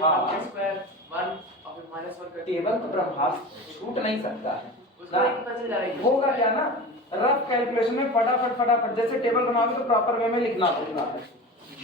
हाँ। स्क्वायर 1 और फिर माइनस 1 का टेबल तो ब्रह्मास्त्र छूट नहीं सकता है उसका एक पता चल जाएगा। होगा क्या ना रफ कैलकुलेशन में फटाफट जैसे टेबल बनाओगे तो प्रॉपर वे में लिखना पड़ेगा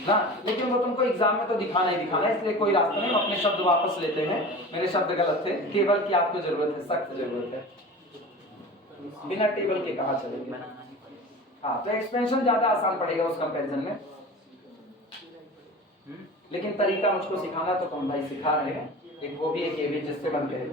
ना, लेकिन वो तुमको एग्जाम में तो दिखाना ही दिखाना है, इसलिए कोई रास्ता नहीं, अपने शब्द वापस लेते हैं, मेरे शब्द गलत थे, टेबल की आपको जरूरत है, सख्त जरूरत है, बिना टेबल के कहाँ चलेंगे। हाँ तो एक्सपेंशन ज्यादा आसान पड़ेगा उस कंपैरिजन में, लेकिन तरीका मुझको सिखाना तो तुम भाई सिखा रहे हैं, एक वो भी एक ये भी जिससे बनते हैं।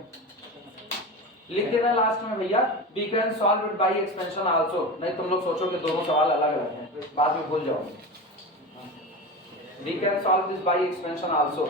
लिख देना लास्ट में भैया we can solve it by expansion also, नहीं तुम लोग सोचोगे दोनों सवाल अलग अलग हैं बाद में भूल जाओगे। We can solve this by expansion also,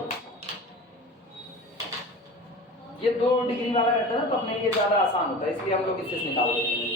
ये 2 डिग्री वाला रहता है ना तो अपने लिए ज्यादा आसान होता है, इसलिए हम लोग इससे निकाल देते हैं।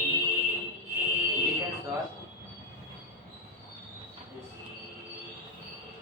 We can solve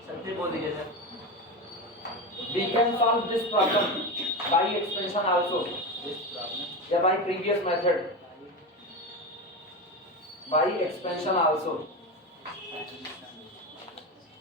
सबसे बोल दीजिए sir. We can solve this problem by expansion also, This problem या by previous method, by expansion also.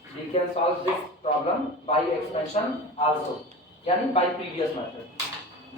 We can solve this problem by expansion also, यानी by previous method,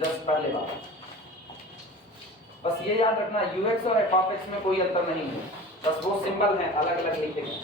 just पहले बात। बस ये याद रखना ux और f(x) में कोई अंतर नहीं है, बस वो सिंबल हैं अलग अलग लिखे गए।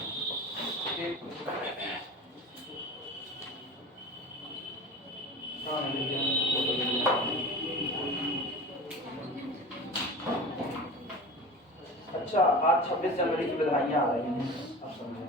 अच्छा आज 26 जनवरी की बधाइयाँ आ रही हैं, अब समझे।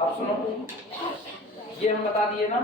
अब सुनो, ये हम बता दिए ना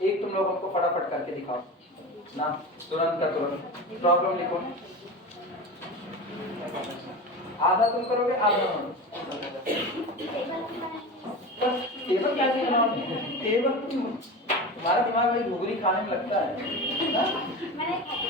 एक तुम लोग हमको फटाफट करके दिखाओ ना, तुरंत का तुरंत। प्रॉब्लम लिखो, आधा तुम करोगे आधा हम। टेबल कैसे बनाओगे? टेबल तुम्हारा दिमाग भाई घुघरी खाने में लगता है ना?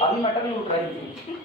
अभी मटर भी उठ रही थी,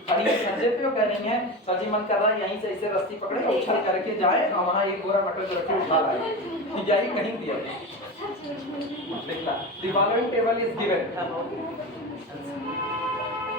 अभी संजय पे कह रही है सर जी मन कर रहा है यहीं से ऐसे रस्सी पकड़े उछल करके जाए और वहाँ एक बोरा मटर को रखे उठा लाए, यही कहीं दिया लिखना। The following table is given.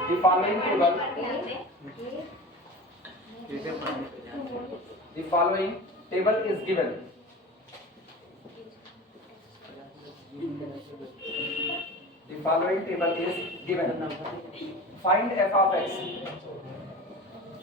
The following table. The following table is given. The following table is given. Find f of x.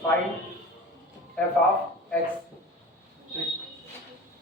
Find f of x.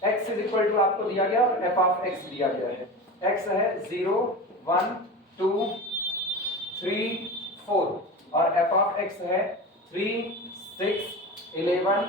x is equal to आपको दिया गया और f of x दिया गया है। x है 0, 1, 2, 3, 4 और f of x है 3, 6, 11,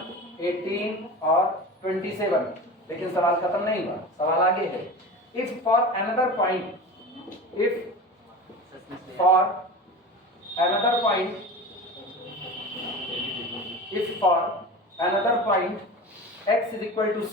18 और 27। लेकिन सवाल खत्म नहीं हुआ, सवाल आगे है। If for another point, if for another point x is equal to c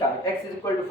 का x is equal to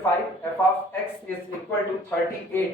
5, f of x is equal to 38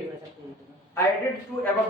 added to above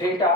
data,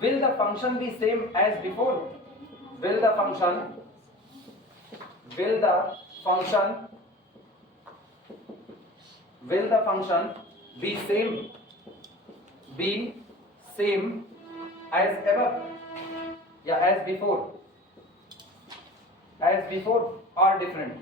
will the function be same as before? Will the function be same as above या as before or different?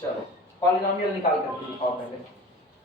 चलो polynomial निकाल करके दिखाओ। पहले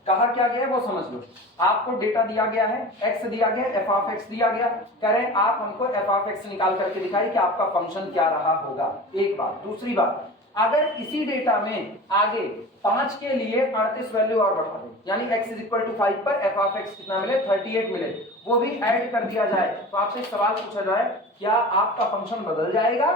कहा क्या गया है वो समझ लो। आपको डेटा दिया गया है, x दिया गया, f of x दिया गया, कह रहे हैं आप हमको f of x निकाल करके दिखाइए कि आपका फंक्शन क्या रहा होगा। एक बात। दूसरी बात, अगर इसी डेटा में आगे 5 के लिए 38 वैल्यू और बढ़ा दो, यानी x is equal to 5 पर f of x कितना मिले, 38 मिले, वो भी ऐड कर दिया जाए, तो आपसे एक सवाल पूछा जाए क्या आपका फंक्शन बदल जाएगा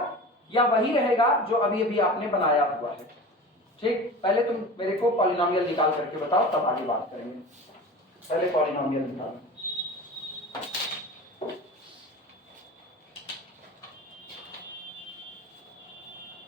या वही रहेगा जो अभी अभी आपने बनाया हुआ है। ठीक, पहले तुम मेरे को पॉलिनोमियल निकाल करके बताओ, तब आगे बात करेंगे। पहले पॉलिनोमियल निकालो।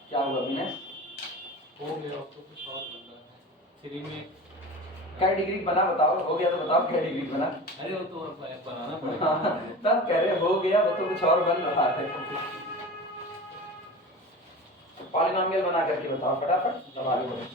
क्या हुआ विनय? हो गया तो कुछ और बन रहा है 3 में क्या डिग्री बना, बताओ। हो गया तो बताओ क्या डिग्री बना। अरे वो तो बनाना पड़ेगा। तब कह रहे हो गया, वो तो कुछ और बन रहा है। पॉलिनोमियल बना करके बताओ फटाफट, तब आगे बढ़ो।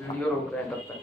वीडियो रोक रहे हैं तब तक।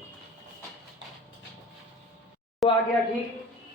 तो आ गया ठीक,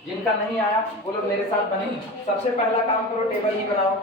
जिनका नहीं आया वो लोग मेरे साथ बने। सबसे पहला काम करो, टेबल ही बनाओ।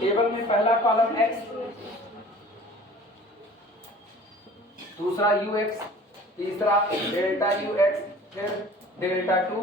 टेबल में पहला कॉलम x, दूसरा ux, तीसरा डेल्टा ux, फिर डेल्टा 2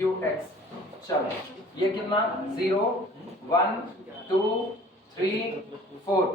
ux। चलो ये कितना 0, 1, 2, 3, 4।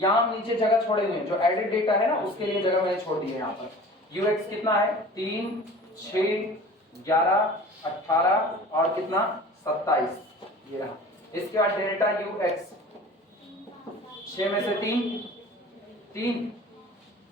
यहाँ नीचे जगह छोड़े हुए हैं, जो एडिड डेटा है ना उसके लिए जगह मैंने छोड़ दी है। यहाँ पर ux कितना है 3, 6, 11, 18 और कितना 27, ये रहा। इसके बाद डेल्टा ux 6 में से 3।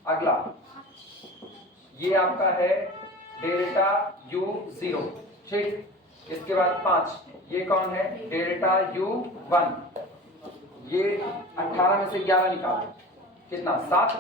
अगला ये आपका है डेल्टा u0, ठीक। इसके बाद 5, ये कौन है डेल्टा u1। ये 18 में से 11 निकालो, कितना 7।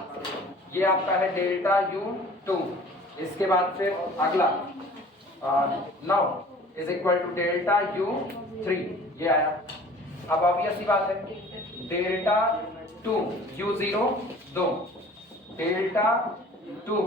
ये आपका है डेल्टा u2। इसके बाद फिर अगला 9 is equal to delta u3, ये आया। अब ऑब्वियस सी बात है, delta 2 u0 2, delta 2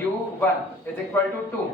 u1 is equal to 2।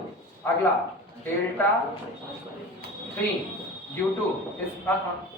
अगला delta 3 u2 is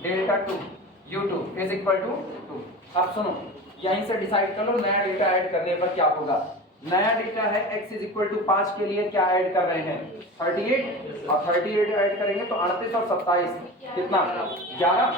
delta 2 u2 is equal to 2। अब सुनो, यहीं से डिसाइड कर लो नया डेटा ऐड करने पर क्या होगा। नया डेटा है x इज इक्वल टू 5 के लिए क्या ऐड कर रहे हैं 38 और 38 ऐड करेंगे तो 38 और 27 कितना 11।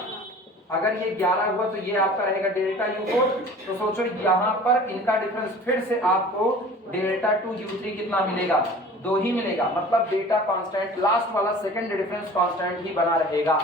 अगर ये 11 हुआ तो ये आपका रहेगा डेल्टा u4। तो सोचो यहाँ पर इनका डिफरेंस फिर से आपको डेल्टा टू u3 कितना मिलेगा 2 ही मिलेगा। मतलब डेटा कांस्टेंट लास्ट वाला सेकंड डिफरेंस कांस्टेंट ही बना रहेगा।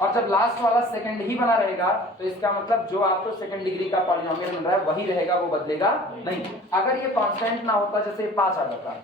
और जब लास्ट वाला सेकंड ही बना रहेगा तो इसका मतलब जो आपको सेकंड डिग्री का पॉलिनोमियल मिल रहा है वही रहेगा, वो बदलेगा नहीं। अगर ये कांस्टेंट ना होता, जैसे 5 आ जाता,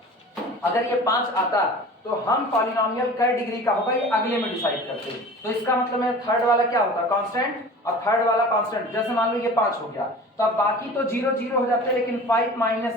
अगर ये 5 आता तो हम पॉलिनोमियल कै डिग्री का होगा ये अगले में डिसाइड करते हैं। तो इसका मतलब है थर्ड वाला क्या होता कांस्टेंट, और थर्ड वाला कांस्टेंट जैसे मान लो ये 5 हो गया तो अब बाकी तो 0 0 हो जाते हैं, लेकिन 5 माइनस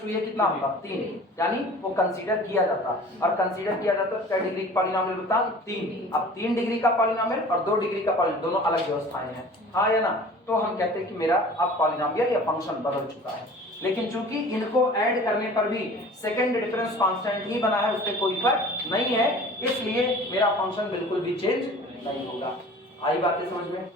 2 ये कितना होगा 3, यानी वो कंसीडर किया जाता। और कंसीडर किया जाता तो कै डिग्री का पॉलिनोमियल होता 3। अब 3 डिग्री का पॉलिनोमियल और 2 डिग्री का पॉलिनोमियल दोनों अलग व्यवस्थाएं हैं, हाँ या ना। तो हम कहते हैं कि मेरा अब पॉलिनोमियल या फंक्शन बदल चुका है। लेकिन चूंकि इनको ऐड करने पर भी सेकंड डिफरेंस कांस्टेंट ही बना है, उससे कोई फर्क नहीं है, इसलिए मेरा फंक्शन बिल्कुल भी चेंज नहीं होगा। आई बातें समझ में।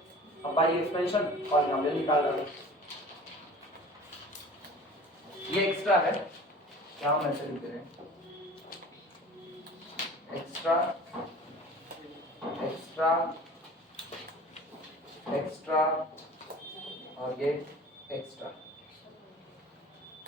अब बाई एक्सपेंशन पॉलिनोमियल निकाल रहे, ये एक्स्ट्रा है, यहां में से लिखते हैं एक्स्ट्रा एक्स्ट्रा एक्स्ट्रा और ये एक्स्ट्रा,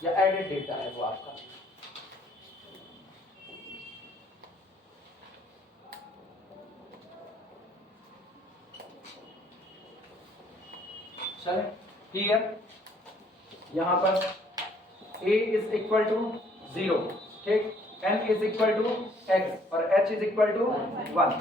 या एडेड डेटा है वो आपका। चले ठीक है, यहां पर a इज इक्वल टू 0, ठीक, n is equal to x और h इज इक्वल टू 1।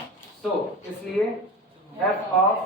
तो इसलिए f of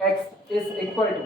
x is equal to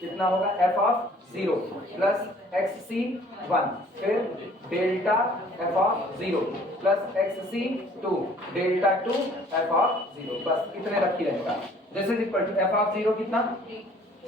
कितना होगा f ऑफ 0 प्लस xc 1, फिर delta f of 0 plus xc 2 delta 2 f of 0, बस इतने रखी रहेगा। This is equal to f of 0 कितना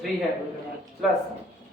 3 है, plus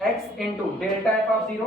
x into delta f of 0,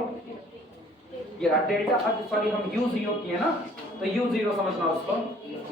ये रहा डेल्टा, सॉरी हम u0 किए ना, तो u0 समझना, उसको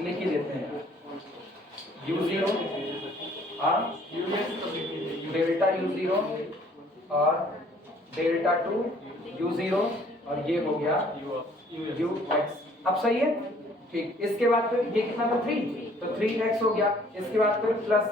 लिख ही देते हैं u0 डेल्टा u0 और डेल्टा 2 u0 और ये हो गया ux। अब सही है, ठीक। इसके बाद फिर ये कितना था 3, तो 3x हो गया। इसके बाद फिर plus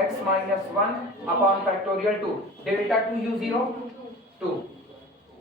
x minus 1 upon factorial 2 delta 2 u0 2,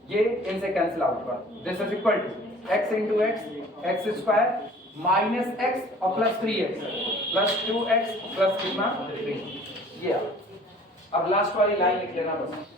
ये इनसे कैंसिल आउट हुआ। This is equal to x into x square minus x और plus 3x plus 2x plus कितना 3, ये। अब लास्ट वाली लाइन लिख लेना बस,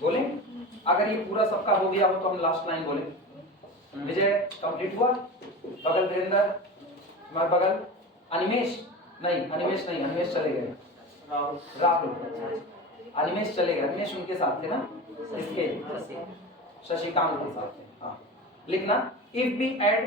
बोले अगर ये पूरा सबका हो गया हो तो हम लास्ट लाइन बोले। विजय कंप्लीट हुआ, बगल वीरेंद्र, तुम्हारे बगल अनिमेश नहीं, अनिमेश चले गए, राहुल अनिमेश चले गए, अनिमेश उनके साथ थे ना, इसके शशिकांत के साथ थे। हाँ लिखना, if B add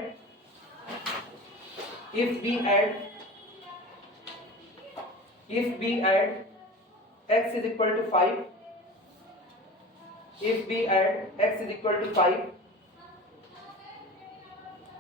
x is equal to 5, if we add x is equal to 5,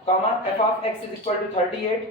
comma f of x is equal to 38,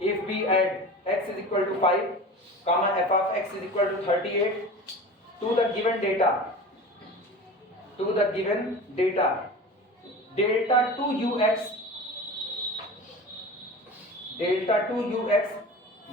if we add x is equal to 5, comma f of x is equal to 38 to the given data delta 2ux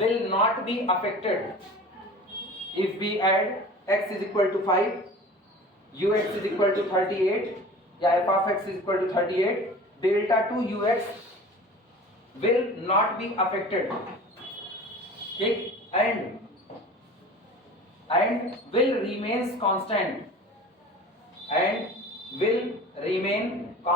will not be affected if we add x is equal to 5, ux is equal to 38, या f of x is equal to 38, delta 2ux will not be affected, ठीक, and will remains constant,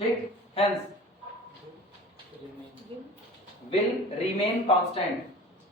ठीक, hence will remain constant,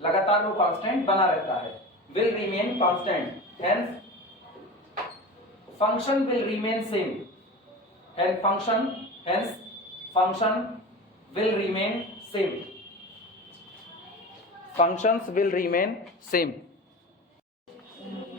लगातार वो constant बना रहता है, will remain constant, hence function will remain same, and hence function will remain same, functions will remain same।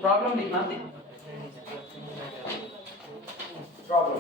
Problem लिखना, problem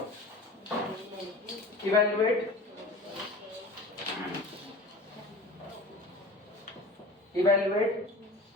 evaluate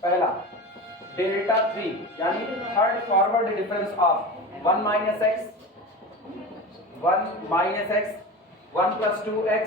पहला delta 3 यानी third forward difference of 1 minus x 1 plus 2x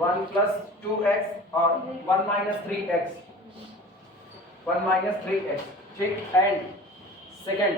1 plus 2x और 1 minus 3x ठीक। And second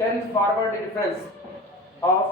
10th forward difference of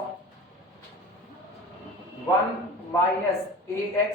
1 minus ax,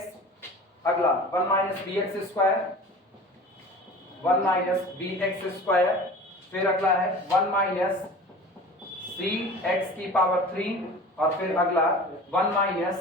अगला 1 minus bx square 1 minus bx square, फिर अगला है 1 minus cx की power 3 और फिर अगला 1 minus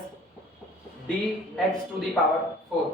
dx to the power 4।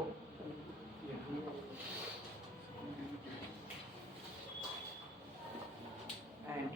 And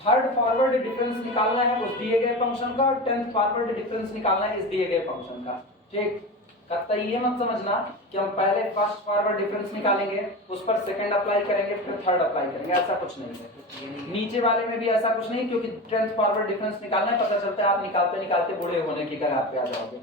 third forward difference निकालना है उस दिए गए फंक्शन का और 10th फॉरवर्ड डिफरेंस निकालना है इस दिए गए फंक्शन का। ठीक, कतई ये मत समझना कि हम पहले फर्स्ट फॉरवर्ड डिफरेंस निकालेंगे, उस पर सेकंड अप्लाई करेंगे, फिर थर्ड अप्लाई करेंगे, ऐसा कुछ नहीं है। नीचे वाले में भी ऐसा कुछ नहीं, क्योंकि 10th फॉरवर्ड डिफरेंस निकालना है, पता चलता है आप निकालते निकालते बूढ़े होने की कगार पे आ जाओगे।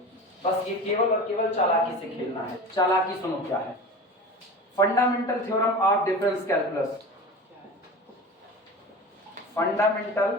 बस ये केवल और केवल चालाकी से खेलना है। चालाकी सुनो क्या है। Fundamental theorem of difference calculus, fundamental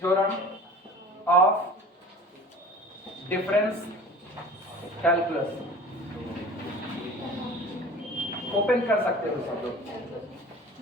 theorem of difference calculus, open कर सकते हो सब लोग,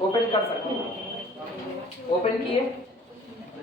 ओपन कर सकते हो। ओपन किए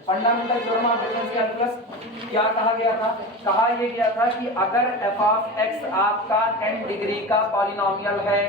fundamental theorem of difference calculus. क्या कहा गया था? कहा यह गया था कि अगर f ऑफ x आपका n डिग्री का पॉलिनोमियल है,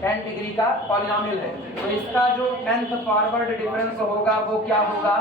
n डिग्री का पॉलिनोमियल है, तो इसका जो nth फॉरवर्ड डिफरेंस होगा वो क्या होगा?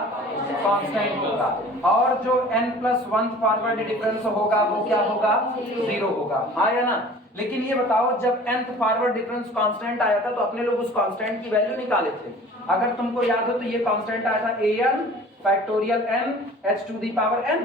कांस्टेंट होगा। और जो n+1 फॉरवर्ड डिफरेंस होगा वो क्या होगा? 0 होगा। हाँ या ना? लेकिन ये बताओ, जब nth फॉरवर्ड डिफरेंस कांस्टेंट आया था तो अपने लोग उस कांस्टेंट की वैल्यू निकाले थे। अगर तुमको याद हो तो ये कांस्टेंट आया था an factorial n h to the power n।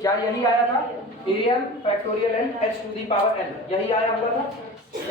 क्या यही आया था? an factorial n h to the power n, यही आया हुआ था।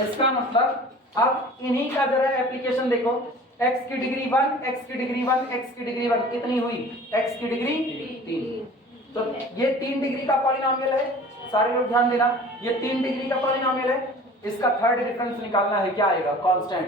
इसका मतलब अब इन्हीं का जरा एप्लीकेशन देखो। x की डिग्री 1, x की डिग्री 1, x की डिग्री 1 कितनी हुई? x की डिग्री 3। तो ये 3 डिग्री का पॉलिनोमियल है, सारे लोग ध्यान देना, ये 3 डिग्री का पॉलिनोमियल है। इसका थर्ड डिफरेंस निकालना है, क्या आएगा? कांस्टेंट।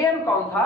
an कौन था?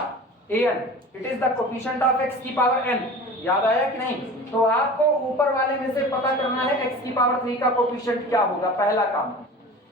an it is the coefficient of x की पावर n। याद आया कि नहीं? तो आपको ऊपर वाले में से पता करना है x की पावर 3 का कोफिशिएंट क्या होगा। पहला काम,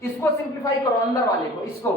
इसको सिंपलीफाई करो, अंदर वाले को, इसको,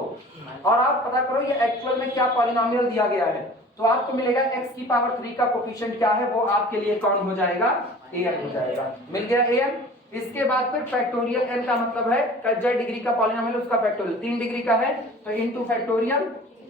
और आप पता करो ये एक्चुअल में क्या पॉलिनोमियल दिया गया है। तो आपको मिलेगा x की पावर 3 का कोफिशिएंट क्या है, वो आपके लिए कौन हो जाएगा? an हो जाएगा। मिल गया an। इसके बाद फिर फैक्टोरियल n का मतलब है कज्जा डिग्री का पॉलिनोमियल, उसका फैक्टोरियल 3 डिग्री का है तो इनटू फैक्टोरियल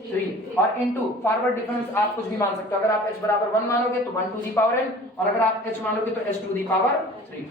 3 और इनटू फॉरवर्ड डिफरेंस आप कुछ भी मान सकते हो। अगर आप h बराबर 1 मानोगे तो 1 टू दी पावर n, और अगर आप h मानोगे तो h टू दी पावर 3।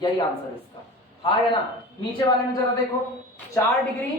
यही आंसर है इसका। हाँ या ना? नीचे वाले में जरा देखो, 4 डिग्री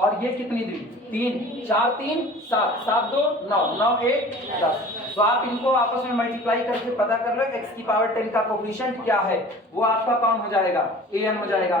और ये कितनी डिग्री? 3, 4 3 7, 7 2 9, 9 1 10। तो आप इनको आपस में मल्टीप्लाई करके पता कर लो x की पावर 10 का कोफिशिएंट क्या है, वो आपका कौन हो जाएगा? an हो जाएगा।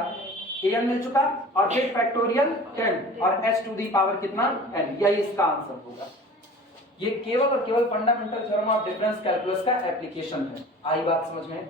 an मिल चुका, और फिर फैक्टोरियल 10 और h टू दी पावर कितना? n। यही इसका आंसर होगा। ये केवल और केवल fundamental theorem of difference calculus का एप्लीकेशन है। आई बात समझ में?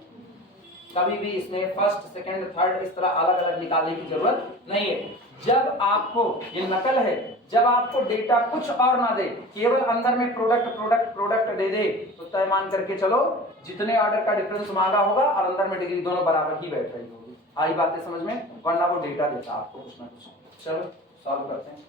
कभी भी इसमें फर्स्ट सेकंड थर्ड इस तरह अलग अलग निकालने की जरूरत नहीं है। जब आपको ये नकल है, जब आपको डेटा कुछ और ना दे, केवल अंदर में प्रोडक्ट प्रोडक्ट प्रोडक्ट दे दे, तो तय मान करके चलो जितने ऑर्डर का डिफरेंस मांगा होगा और अंदर में डिग्री दोनों बराबर ही बैठ रही होगी। आई बातें समझ में? वरना वो डेटा देता आपको कुछ ना कुछ। चलो सॉल्व करते हैं।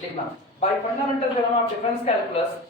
लिखना, bye fundamental theorem of difference calculus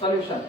solution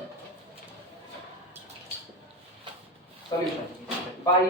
bye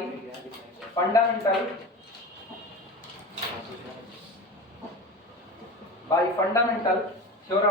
fundamental theorem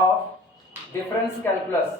of difference calculus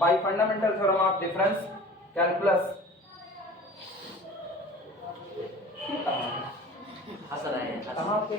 bye fundamental theorem of difference calculus. कहाँ पे?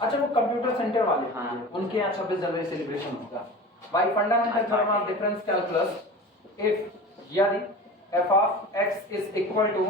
अच्छा, वो कंप्यूटर सेंटर वाले, हाँ। उनके यहाँ 26 जनवरी सेलिब्रेशन होगा। Bye fundamental theorem of difference calculus, if यदि f of x is equal to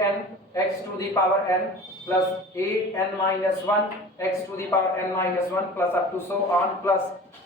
an x to the power n plus a n minus 1 x to the power n minus 1 plus up to so on plus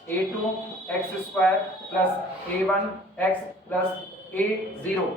a2 x square plus a1 x plus a0.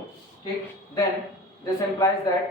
ठीक, then this implies that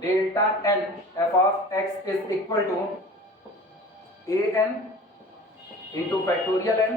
delta n f of x is equal to an into factorial n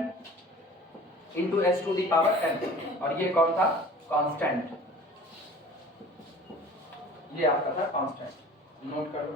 into s to the power n, और ये कौन था? Constant, ये आपका था constant, note करो।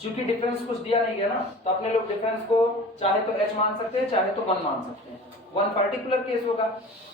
चूंकि डिफरेंस कुछ दिया नहीं है ना, तो अपने लोग डिफरेंस को चाहे तो h मान सकते हैं, चाहे तो 1 मान सकते हैं। 1 पर्टिकुलर केस होगा,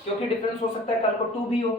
क्योंकि डिफरेंस हो सकता है कल को 2 भी हो,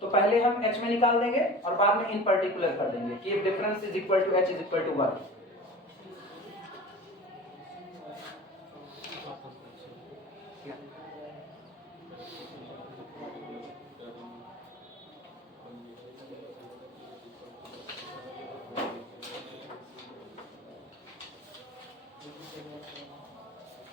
तो पहले हम h में निकाल देंगे और बाद में इन पर्टिकुलर कर देंगे कि difference is equal to h is equal to 1।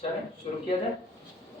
चलें शुरू किया जाए।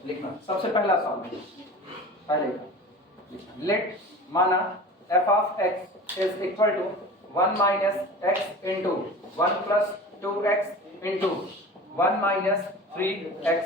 लिखना सबसे पहला सवाल, पहले का लेट माना f of x is equal to 1 minus x into 1 plus 2x into 1 minus 3x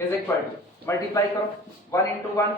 is equal to, multiply करो 1 इंटू 1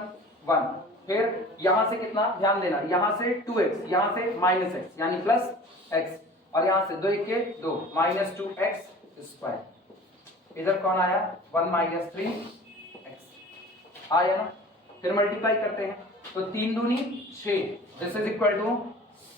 1, फिर यहाँ से कितना, ध्यान देना, यहाँ से 2x, यहाँ से माइनस x यानी प्लस x, और यहाँ से 2 के 2 माइनस 2x स्क्वायर, इधर कौन आया 1 माइनस 3x आया ना, फिर मल्टीप्लाई करते हैं तो 3 दूनी 6, this is equal to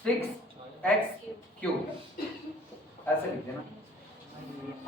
6x cube, ऐसे लिख देना।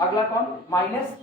अगला कौन, माइनस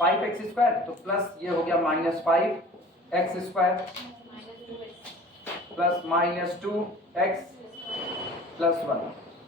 5x स्क्वायर, तो प्लस ये हो गया minus 5x square plus minus 2x plus 1।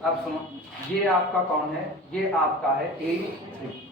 अब सुनो, ये आपका कौन है, ये आपका है A3,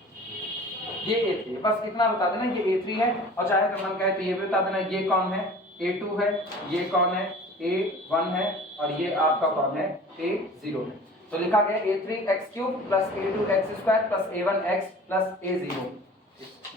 ये A3 है, बस इतना बता देना ये A3 है, और चाहे तो मन कहे तो ये भी बता देना ये कौन है, A2 है, ये कौन है, A1 है, और ये आपका कौन है, A0 है। तो लिखा गया A3x cube plus A2x square plus A1x plus A0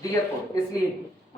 Therefore, इसलिए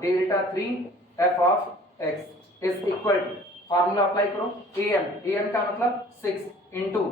delta 3 f of x is equal to, formula apply करो, an का मतलब 6 इंटू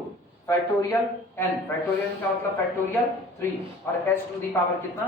फैक्टोरियल n, फैक्टोरियल का मतलब फैक्टोरियल 3, और h टू दी पावर कितना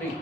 3,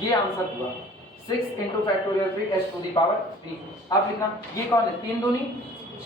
ये आंसर हुआ 6 into factorial 3 h to the power 3। अब लिखना ये कौन है, 3 दूनी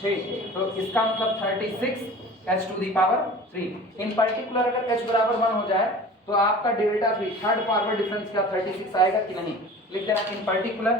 6, तो इसका मतलब 36 h to the power 3। In particular अगर h बराबर 1 हो जाए तो आपका डेल्टा 3 थर्ड फॉरवर्ड डिफरेंस का 36 आएगा कि नहीं, लिख देना इन particular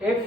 if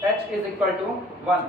h is equal to 1,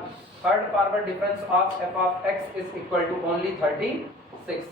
third forward difference of f of x is equal to only 36।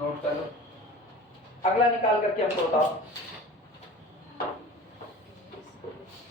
Note कर लो, अगला निकाल करके हमको बताओ।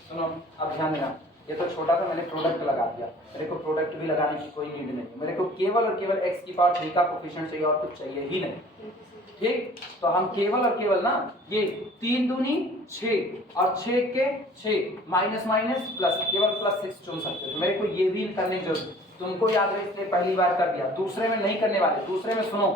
सुनो अब ध्यान देना, ये तो छोटा था, मैंने प्रोडक्ट लगा दिया, मेरे को प्रोडक्ट भी लगाने की कोई नीड नहीं, मेरे को केवल और केवल x की पावर 3 का कोफिशिएंट चाहिए और कुछ चाहिए ही नहीं। ठीक, तो हम केवल और केवल ना ये 3 दूनी 6 और 6 के 6 माइनस माइनस प्लस, केवल प्लस 6 चुन सकते हो। तो मेरे को ये भी करने की जरूरत, तुमको याद रहे इसलिए पहली बार कर दिया, दूसरे में नहीं करने वाले। दूसरे में सुनो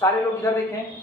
सारे लोग इधर देखें,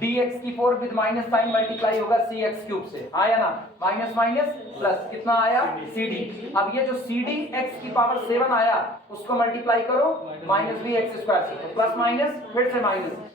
dx की 4 विद माइनस साइन मल्टीप्लाई होगा cx क्यूब से, आया ना, माइनस माइनस प्लस कितना आया cd। अब ये जो cd x की पावर 7 आया उसको मल्टीप्लाई करो माइनस भी x स्क्वायर से, तो प्लस माइनस फिर से माइनस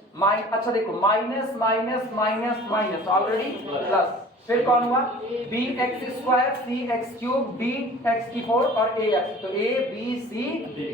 अच्छा देखो minus minus minus minus already plus, फिर कौन हुआ b x square c x cube b x की 4 और ए एक्स, तो ए बी सी डी,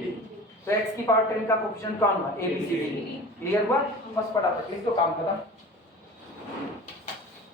तो एक्स की पावर 10 का कोफिशिएंट कौन हुआ a b c d. Clear हुआ, बस फटाफट लिख दो, काम खत्म,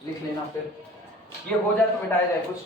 लिख लेना, फिर ये हो जाए तो मिटाया जाए कुछ।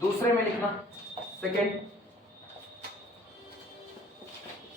दूसरे में लिखना,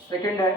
सेकंड है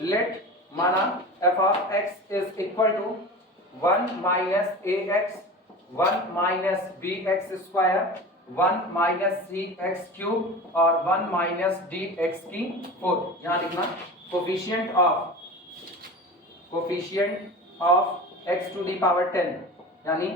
लेट माना f of x is equal to 1 minus ax 1 minus bx square 1 minus cx cube और 1 minus dx की 4। यहाँ लिखना coefficient of x to the power 10 यानी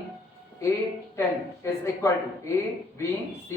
A10 is equal to A, B, C,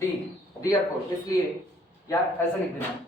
D. Therefore, इसलिए यार ऐसा लिख देना,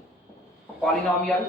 पॉलिनोमियल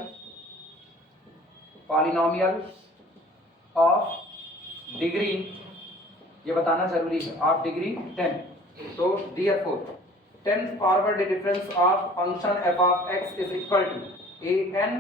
ऑफ डिग्री, ये बताना जरूरी है, ऑफ डिग्री 10. तो therefore 10 forward difference of function f of x is equal to an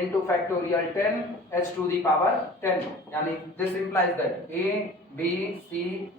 into factorial 10 h to the power 10. यानी this implies that a b c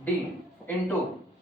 d into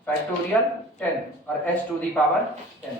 factorial 10 और h to the power 10.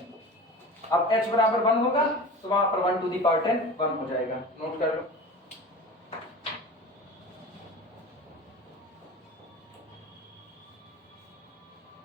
अब h बराबर 1 होगा तो वहां पर 1 to the power 10 1 हो जाएगा. नोट कर लो.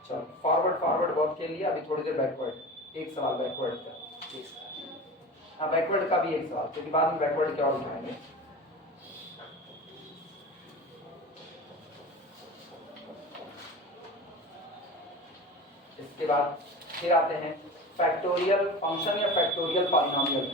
चलो फॉरवर्ड बहुत खेल लिया, अभी थोड़ी देर बैकवर्ड. एक सवाल बैकवर्ड का, एक सवाल. हाँ बैकवर्ड का भी एक सवाल, क्योंकि बाद में बैकवर्ड क्या और उठाएंगे. इसके बाद फिर आते हैं फैक्टोरियल फंक्शन या फैक्टोरियल पॉलिनोमियल.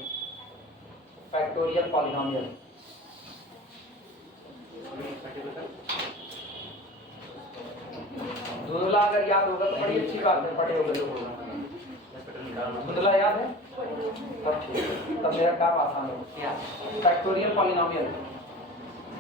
फैक्टोरियल पॉलिनोमियल धुंधला अगर याद होगा तो बड़ी अच्छी बात है, पढ़े होगा लोग. धुंधला याद है तब ठीक है, तब मेरा काम आसान हो. क्या फैक्टोरियल पॉलिनोमियल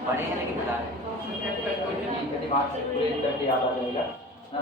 पढ़े हैं लेकिन बता रहे हैं दिमाग से पूरे करके याद आ जाएगा ना.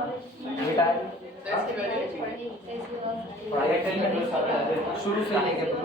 बेटा पढ़ाई करने शुरू से लेके तुम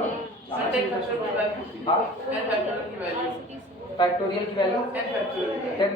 फैक्टोरियल की वैल्यू 10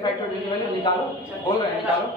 फैक्टोरियल की वैल्यू निकालो. बोल रहे हैं निकालो.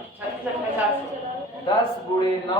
10 गुणे 9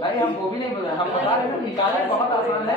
नहीं, हम वो भी नहीं बोल रहे, हम बता रहे हैं निकालना बहुत आसान है.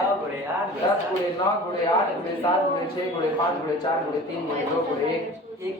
10 गुणे 9 गुणे 8 गुणे 7 गुणे 6 गुणे 5 गुणे 4 गुणे 3 गुणे 2 गुणे 1.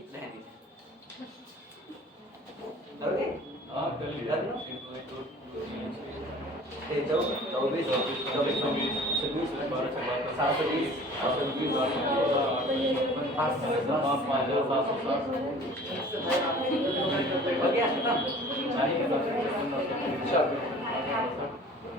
हाँ कर लिया. 24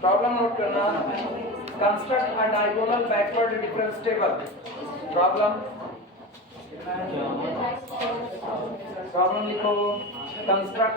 प्रॉब्लम नोट करना. Construct a diagonal backward difference table. Problem लिखो. कंस्ट्रक्ट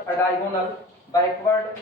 a diagonal backward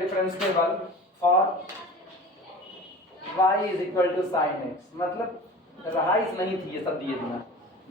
difference table for y is equal to sin x. मतलब रहाइस नहीं थी ये सब दिए देना.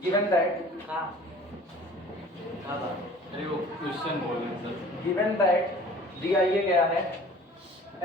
गिवन दैट अरे वो क्वेश्चन बोल रहे हैं सर. गिवन दैट दिया ये गया है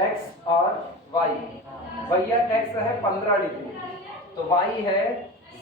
x और y. भैया x है 15 डिग्री तो y है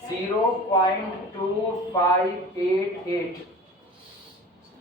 0.2588.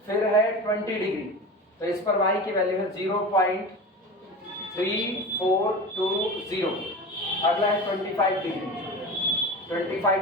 फिर है 20 डिग्री तो इस पर y की वैल्यू है 0.3420. अगला है 25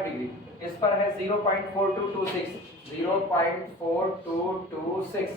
डिग्री इस पर है 0.4226. 0.4226.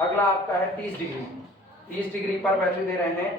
अगला आपका है 30 डिग्री. 30 डिग्री पर वैल्यू दे रहे हैं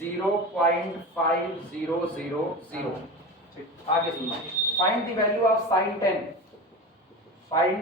0.5000. आगे सुनिए. Find the value of sin 10. Find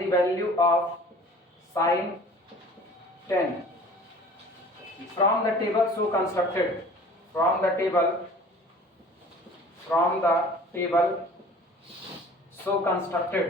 the value of sin 10 from the table so constructed. From the table so constructed.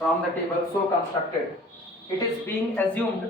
From the table so constructed. It is being assumed.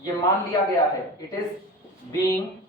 ये मान लिया गया है. It is being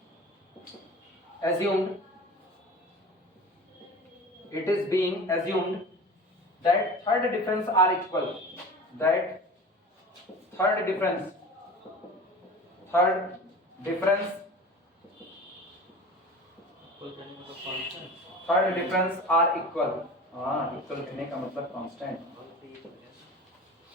assumed. It is being assumed that third difference are equal. That third difference are equal. हाँ equal कहने का मतलब constant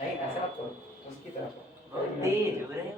नहीं. ऐसा मत करो उसकी तरफ. तेज हो रहे हो.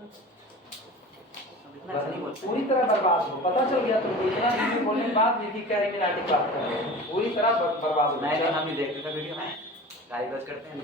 इतना अच्छा नहीं बोलते। पूरी तरह बर्बाद हो, पता चल गया तुमको इतना वीडियो बोलने के बाद भी क्या इल्यूमिनाटी की बात कर रहे हो, पूरी तरह बर्बाद हो मैं हम नहीं देखते था वीडियो में, गाली गलौज करते हैं।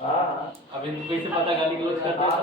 हाँ अब इनको इसे पता गाली गलौज करते हैं।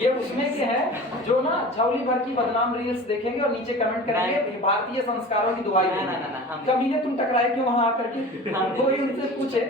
ये उसमें के हैं जो ना छावली भर की बदनाम रील्स देखेंगे और नीचे कमेंट करेंगे ये भारतीय संस्कारों की दुहाई देंगे। ना, हम- कभी ने तुम टकराए क्यों वहां आकर के, हमको ही उनसे पूछे,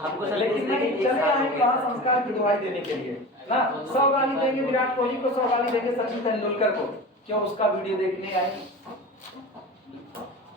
हमको सब लेकिन नहीं चले आए वहां संस्कार की दुहाई देने के लिए ना। 100 गाली देंगे विराट कोहली को, 100 गाली देंगे सचिन तेंदुलकर को, क्यों उसका वीडियो देखने आए।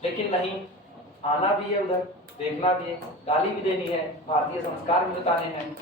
लेकिन नहीं, आना भी है उधर, देखना भी है, गाली भी देनी है, भारतीय संस्कार भी बताने हैं।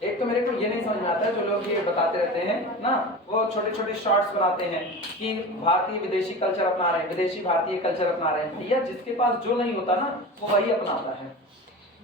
एक तो मेरे को ये नहीं समझ में आता है जो लोग ये बताते रहते हैं ना, वो छोटे छोटे शॉर्ट्स बनाते हैं कि भारतीय विदेशी कल्चर अपना रहे हैं, विदेशी भारतीय कल्चर अपना रहे हैं। भैया जिसके पास जो नहीं होता ना वो वही अपनाता है,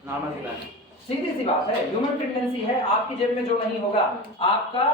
नॉर्मल सी बात। सीधी सी बात है, ह्यूमन टेंडेंसी है। आपकी जेब में जो नहीं होगा आपका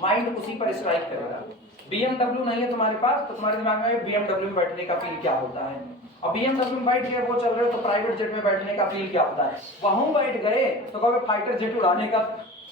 माइंड उसी पर स्ट्राइक करेगा। BMW नहीं है तुम्हारे पास तो तुम्हारे दिमाग में BMW में बैठने का फील क्या होता है, और BMW में बैठ गए वो चल रहे हो तो प्राइवेट जेट में बैठने का फील क्या होता है, वहां बैठ गए तो कहोगे फाइटर जेट उड़ाने का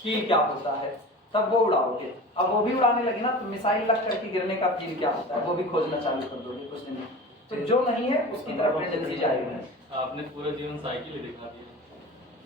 फील क्या होता है, तब वो उड़ाओगे। अब वो भी उड़ाने लगे ना तो मिसाइल लग करके गिरने का फील क्या होता है, वो भी खोजना चालू कर दोगे कुछ दिन में। तो जो नहीं है उसकी तरफ टेंडेंसी जाएगी। आपने पूरा जीवन साइकिल ही दिखा दिया।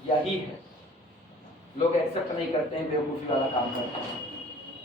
यही है, लोग एक्सेप्ट नहीं करते हैं, बेवकूफी वाला काम करते हैं।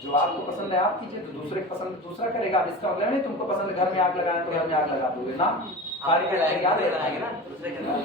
जो आपको पसंद है आप कीजिए, तो दूसरे को पसंद दूसरा करेगा। अब इसका मतलब नहीं तुमको पसंद है घर में आग लगाना तो घर में आग लगा दोगे ना, सारी पे लगाएंगे ना दूसरे के साथ।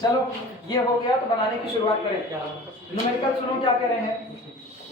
चलो ये हो गया, तो बनाने की शुरुआत करें। न्यूमेरिकल सुनो क्या कह रहे हैं,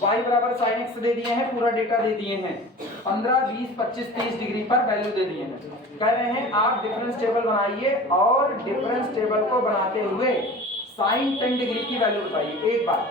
y बराबर sin x दे दिए हैं, पूरा डेटा दे दिए हैं, 15, 20, 25, 30 डिग्री पर वैल्यू दे दिए हैं। कह रहे हैं आप डिफरेंस टेबल बनाइए और डिफरेंस टेबल को बनाते हुए sin 10 डिग्री की वैल्यू बताइए। एक बात।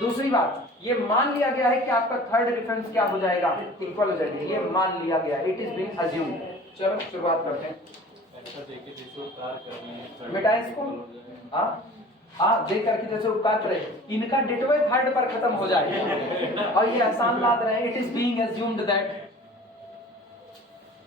दूसरी बात, ये मान लिया गया है कि आपका थर्ड डिफरेंस क्या हो जाएगा, इक्वल हो जाएगा। ये मान लिया गया, इट इज बीइंग अज्यूम्ड। चलो शुरुआत करते हैं। ऐसा देखिए जैसे उपकार करनी है। बेटा इसको हाँ देख करके जैसे उपकार करे, इनका डेटवे थर्ड पर खत्म हो जाएगा और ये आसान बात रहे, it is being assumed that.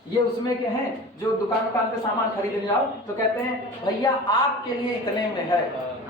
ये उसमें के हैं जो दुकान पे सामान खरीदने जाओ तो कहते हैं भैया आपके लिए इतने में है,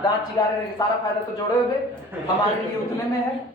दांत चिगा रहे, सारा फायदा तो जोड़े हुए, हमारे लिए उतने में है।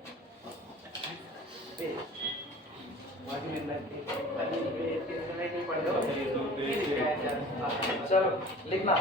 चलो लिखना,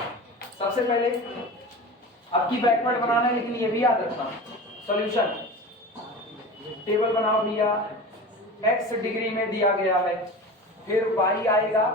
सबसे पहले आपकी बैकवर्ड बनाना है, लेकिन ये भी याद रखना सॉल्यूशन टेबल बनाओ भैया। x डिग्री में दिया गया है, फिर y आएगा,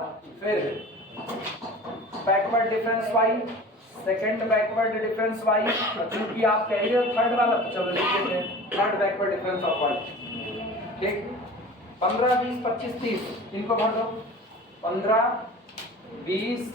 फिर backward difference y, second backward difference y, क्योंकि आप कह रहे हो थर्ड वाला तो चलो लिख लेते हैं third backward difference of y। ठीक, 15, 20, 25, 30 इनको भर दो। 15, 20,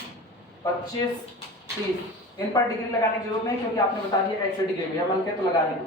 25, 30 इन पर डिग्री लगाने की जरूरत नहीं क्योंकि आपने बता दिया x डिग्री में, मन के तो लगा ही दो,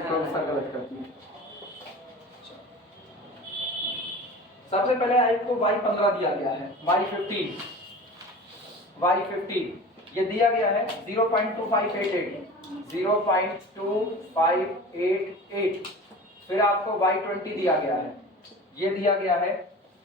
प्रोफेसर गलत करती है। सबसे पहले आपको y15 दिया गया है, y15 ये दिया गया है 0.2588 0.2588। फिर आपको y20 दिया गया है, ये दिया गया है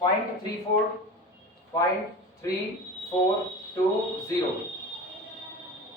0.3420।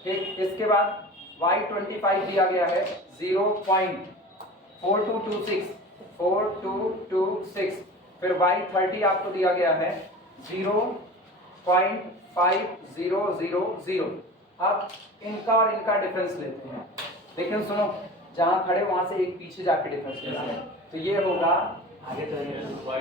ठीक, इसके बाद y25 दिया गया है 0.4226। फिर y30 आपको दिया गया है 0.5000। अब इनका और इनका डिफरेंस लेते हैं, लेकिन सुनो जहां खड़े वहां से एक पीछे जाके डिफरेंस लेना है, तो ये होगा आगे तो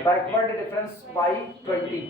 बैकवर्ड डिफरेंस y20,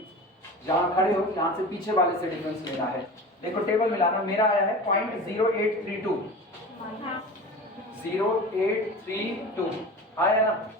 जहां खड़े हो यहां से पीछे वाले से डिफरेंस लेना है। देखो टेबल मिलाना, मेरा आया है 0.0832 आया ना,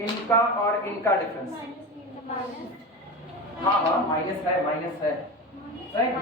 इनका और इनका डिफरेंस। हाँ माइनस है नहीं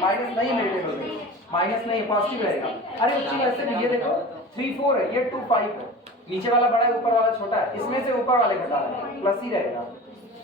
माइनस नहीं मेरे टेबल में, माइनस नहीं पॉजिटिव रहेगा। अरे ठीक है, ये देखो 34 है, ये 25 है, नीचे वाला बड़ा है ऊपर वाला छोटा है, इसमें से ऊपर वाले घटा रहे हैं, प्लस ही रहेगा।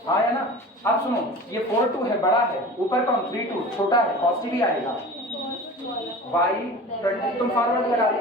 हाँ है ना। अब सुनो ये 42 है बड़ा है, ऊपर कौन 32 छोटा है, पॉजिटिव ही आएगा। y20 तुम फॉरवर्ड लगा लो।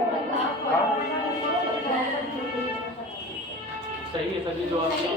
सही है सर, ये जो आप सही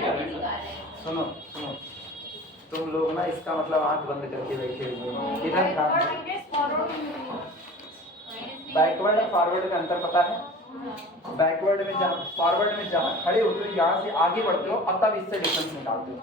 कर रहे हैं। सुनो तुम लोग ना इसका मतलब आंख बंद करके बैठे हुए हो। इधर बैकवर्ड और फॉरवर्ड का अंतर पता है? बैकवर्ड में जहाँ फॉरवर्ड में जहाँ खड़े होते हो यहाँ से आगे बढ़ते हो और तब इससे डिफरेंस निकालते हो।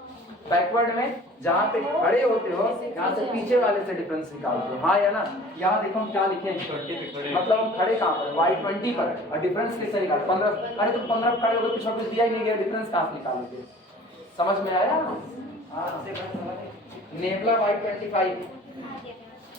बैकवर्ड में जहाँ पे खड़े होते हो यहाँ से पीछे वाले से डिफरेंस निकालते हो। हाँ या ना? यहाँ देखो हम क्या लिखे हैं, मतलब हम खड़े कहाँ पर, y20 पर, और डिफरेंस किससे निकाल 15। अरे तुम 15 खड़े हो गए, पिछड़ा कुछ दिया ही नहीं गया, डिफरेंस कहाँ से निकालोगे? समझ में आया? हाँ, नेबला y25।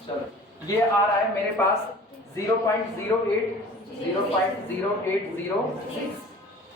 चलो ये आ रहा है मेरे पास 0.08086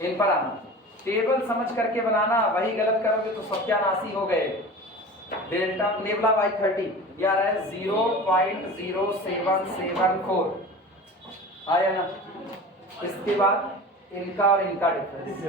इन पर आना। टेबल समझ करके बनाना, वही गलत करोगे तो सत्यानाशी हो गए। डेल्टा नेबला y30 ये आ रहा है 0.0774 आया ना? इसके बाद इनका और इनका डिफरेंस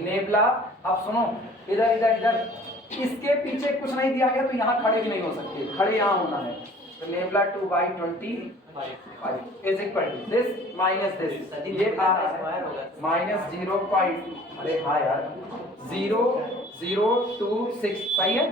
नेबला। अब सुनो, इधर इधर इधर इसके पीछे कुछ नहीं दिया गया तो यहाँ खड़े भी नहीं हो सकते, खड़े यहाँ होना है। तो nabla 2/25 is equal to this minus this, ये आ रहा है माइनस 0. अरे हाँ यार 0026 सही है?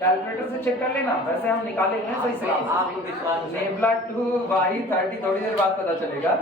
कैलकुलेटर से चेक कर लेना, वैसे हम निकाले हैं सही से। आपको विश्वास नेबला 2/30 थोड़ी देर बाद पता चलेगा।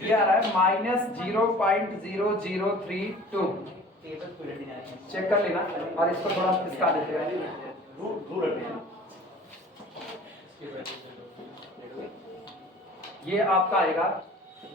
ये आ रहा है माइनस 0.0032। चेक कर लेना और इसको थोड़ा इसका देते हैं। ये आपका आएगा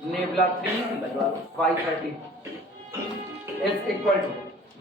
nabla 3/y30 is equal to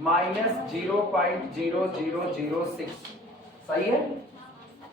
minus 0.0006 सही है?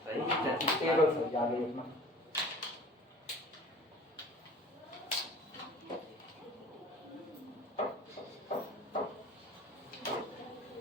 टेबल से आगे लिखना।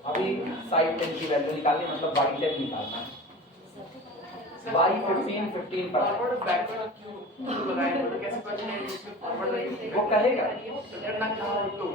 अभी साइड 10 की वैल्यू निकालनी, मतलब y10 निकालना है। y15 15 पर फॉरवर्ड बैकवर्ड क्यों लगाए तो कैसे पता चलेगा इसमें फॉरवर्ड लगेगा? वो कहेगा, तो करना क्या हो तो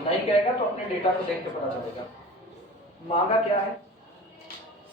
नहीं कहेगा तो अपने डेटा को देख के पता चलेगा। मांगा क्या है?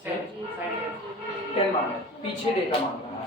साइड 10 मांगा है, पीछे डेटा मांग रहा है,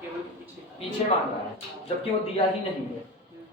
टेबल के पीछे पीछे मांग रहा है, जबकि वो दिया ही नहीं है।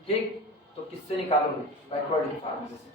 ठीक, तो किससे निकालोगे? बैकवर्ड की फार्मूले से।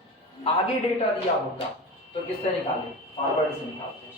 आगे डेटा दिया होगा तो किससे निकालें? फॉरवर्ड से निकालते हैं।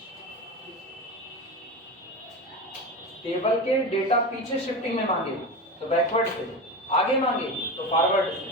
टेबल के डेटा पीछे शिफ्टिंग में मांगे तो बैकवर्ड से, आगे मांगे तो फॉरवर्ड से।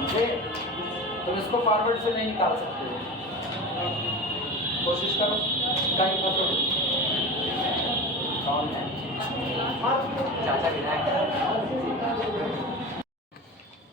मुझे तुम इसको फॉरवर्ड से नहीं निकाल सकते हो, कोशिश करो। कहीं फंसो कौन है? चाचा विधायक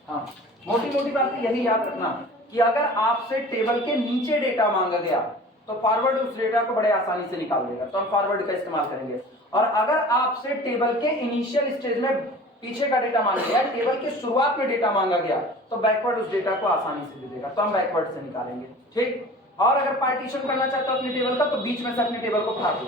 हाँ, मोटी मोटी बात यही याद रखना कि अगर आपसे टेबल के नीचे डेटा मांगा गया तो फॉरवर्ड उस डेटा को बड़े आसानी से निकाल देगा, तो हम फॉरवर्ड का इस्तेमाल करेंगे। और अगर आपसे टेबल के इनिशियल स्टेज में पीछे का डेटा मांगा गया, टेबल के शुरुआत में डेटा मांगा गया, तो बैकवर्ड उस डेटा को आसानी से दे देगा, तो हम बैकवर्ड से निकालेंगे। ठीक, और अगर पार्टीशन करना चाहते हो अपने टेबल का तो बीच में से अपने टेबल को फाड़ दो,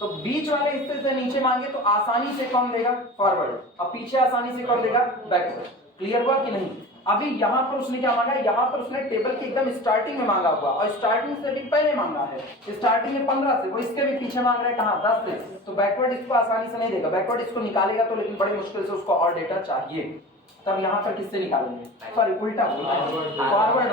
तो बीच वाले हिस्से से नीचे मांगे तो आसानी से कौन देगा? फॉरवर्ड, और पीछे आसानी से कौन देगा? बैकवर्ड। क्लियर हुआ कि नहीं? अभी यहाँ पर उसने क्या मांगा? यहाँ पर उसने टेबल के एकदम स्टार्टिंग में मांगा हुआ, और स्टार्टिंग से भी पहले मांगा है, स्टार्टिंग में 15 से, वो इसके भी पीछे मांग रहा है कहाँ? 10 से। तो बैकवर्ड इसको आसानी से नहीं देगा, बैकवर्ड इसको निकालेगा तो, लेकिन बड़ी मुश्किल से उसको और डेटा चाहिए। तब यहाँ पर किससे निकालेंगे? सॉरी उल्टा फॉरवर्ड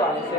वाले से।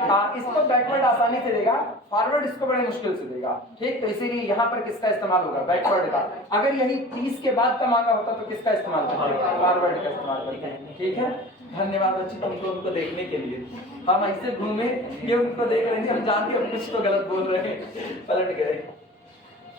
हाँ, इसको बैकवर्ड आसानी से देगा, फॉरवर्ड इसको बड़े मुश्किल से देगा। ठीक, तो इसीलिए यहाँ पर किसका इस्तेमाल होगा? बैकवर्ड का। अगर यही 30 के बाद का मांगा होता तो किसका इस्तेमाल करते? फॉरवर्ड का इस्तेमाल करते हैं। ठीक है, धन्यवाद बच्ची तुमको उनको देखने के लिए। हम ऐसे घूमे ये उनको देख रहे थे, हम जानते हैं कुछ तो गलत बोल रहे हैं, पलट गए।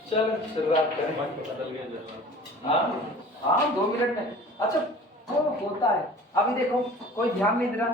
चलो शुरुआत करें। बदल गया जरा। हाँ हाँ 2 मिनट में। अच्छा वो होता है, अभी देखो कोई ध्यान नहीं दे रहा,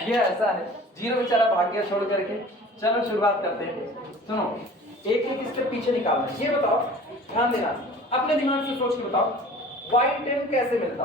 ये ऐसा है, जीरो बेचारा भाग गया छोड़ करके। चलो शुरुआत करते हैं। सुनो, एक एक स्टेप पीछे निकालना है। ये बताओ, ध्यान देना, अपने दिमाग से सोच के बताओ y10 कैसे मिलता?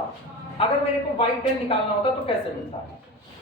अगर मेरे को y10 निकालना होता तो कैसे मिलता?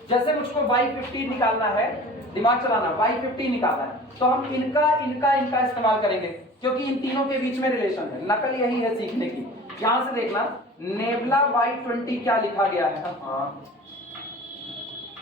जैसे मुझको y15 निकालना है, दिमाग चलाना, y15 निकालना है, तो हम इनका इनका इनका इस्तेमाल करेंगे, क्योंकि इन तीनों के बीच में रिलेशन है। नकल यही है सीखने की। यहां से देखना, नेबला y20 क्या लिखा गया है? हाँ,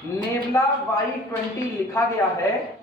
नेबला y20 लिखा गया है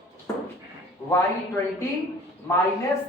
y20 माइनस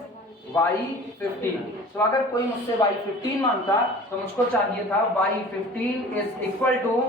y15। तो अगर कोई मुझसे y15 मांगता तो मुझको चाहिए था y15 is equal to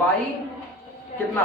y कितना?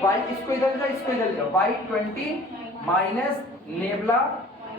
y, इसको इधर जाओ, इसको इधर जाओ, y20 माइनस नेबला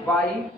y15।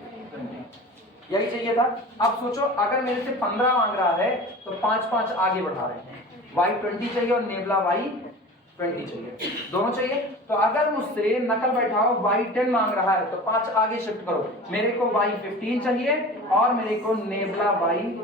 यही चाहिए था। अब सोचो अगर मेरे से 15 मांग रहा है तो 5 आगे बढ़ा रहे हैं, y20 चाहिए और नेबला y20 चाहिए, दोनों चाहिए। तो अगर मुझसे नकल बैठाओ y10 मांग रहा है तो 5 आगे शिफ्ट करो, मेरे को y15 चाहिए और मेरे को नेबला y15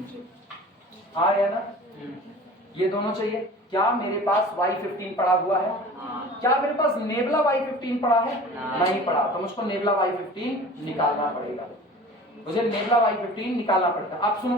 चाहिए। हाँ या ना, ये दोनों चाहिए। क्या मेरे पास y15 पड़ा हुआ है? क्या मेरे पास नेबला y15 पड़ा है? नहीं पड़ा, तो मुझको नेबला y15 निकालना पड़ेगा, मुझे नेबला y15 निकालना पड़ता है। आप सुनो,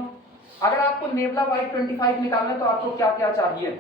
अगर आपको नेबला y25 निकालना है तो आपको क्या क्या चाहिए?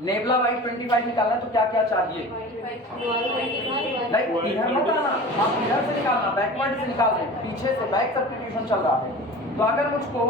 नेबला y25 निकालना है तो क्या क्या चाहिए? नहीं, इधर मत आना, आप इधर से निकालना, बैकवर्ड से निकाल रहे हैं, पीछे से बैक सब्स्टिट्यूशन चल रहा है। तो अगर मुझको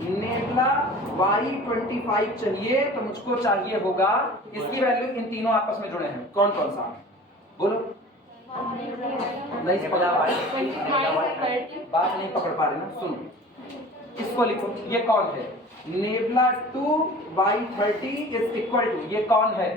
नेबला y25 चाहिए तो मुझको चाहिए होगा, इसकी वैल्यू इन तीनों आपस में जुड़े हैं, कौन कौन सा बोलो? नहीं बात नहीं पकड़ पा रहे ना, सुनो, इसको लिखो, ये कौन है? Nebula 2y30 is equal to, ये कौन है?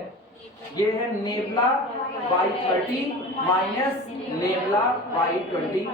ये है nebula y30 minus nebula y25।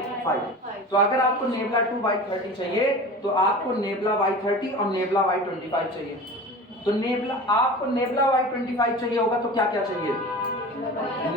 तो अगर आपको नेबला 2y30 चाहिए तो आपको नेबला y30 और नेबला y25 चाहिए। तो नेबला, आपको नेबला y25 चाहिए होगा तो क्या क्या चाहिए?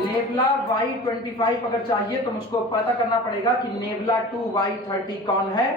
नेबला y25 अगर चाहिए तो मुझको पता करना पड़ेगा कि नेबला 2y30 कौन है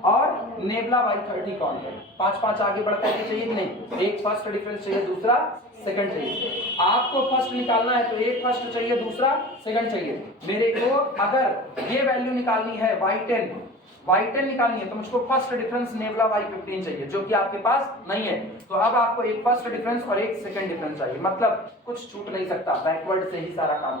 और नेबला y30 कौन है। 5 आगे बढ़ करके चाहिए कि नहीं? एक फर्स्ट डिफरेंस चाहिए, दूसरा सेकंड चाहिए। आपको फर्स्ट निकालना है तो एक फर्स्ट चाहिए, दूसरा सेकंड चाहिए। मेरे को अगर ये वैल्यू निकालनी है y10 निकालनी है तो मुझको फर्स्ट डिफरेंस नेबला y15 चाहिए, जो कि आपके पास नहीं है। तो अब आपको एक फर्स्ट डिफरेंस और एक सेकंड डिफरेंस चाहिए, मतलब कुछ छूट नहीं सकता, बैकवर्ड से ही सारा काम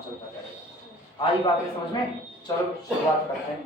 चलता जाएगा। आई बातें समझ में? चलो शुरुआत करते हैं।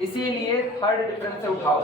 इसीलिए थर्ड डिफरेंस से उठाओ,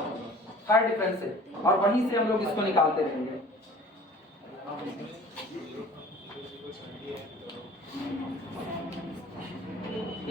थर्ड डिफरेंस से, और वहीं से हम लोग इसको निकालते रहेंगे।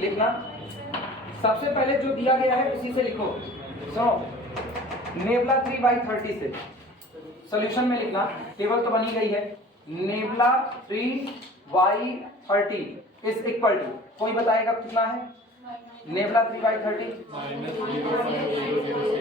लिखना, सबसे पहले जो दिया गया है उसी से लिखो। सुनो, नेबला 3/30 से सॉल्यूशन में लिखना, टेबल तो बनी गई है। नेबला 3/30 इज इक्वल टू, कोई बताएगा कितना है? नेबला 3/30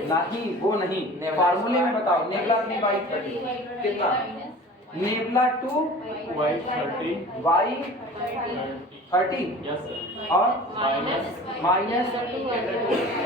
नहीं, वो नहीं, फार्मूले में बताओ। नेबला 3/30 कितना? नेबला 2y30 और माइनस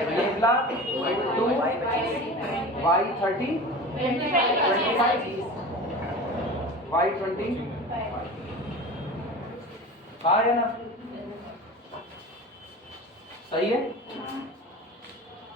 नेबला 2y30 y20। हाँ या ना, सही है।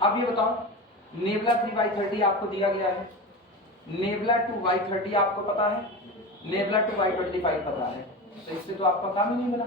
अब ये बताओ, नेबला 3/30 आपको दिया गया है, नेबला 2y30 आपको पता है, नेबला 2y25 पता है, तो इससे तो आपका काम ही नहीं बना,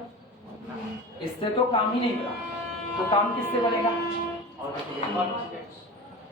इससे तो काम ही नहीं बना। तो काम किससे बनेगा?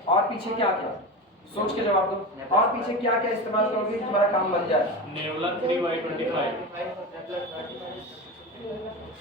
और पीछे क्या क्या? सोच के जवाब दो। और पीछे क्या क्या इस्तेमाल करोगे कि तुम्हारा काम बन जाए? नेबला 3/25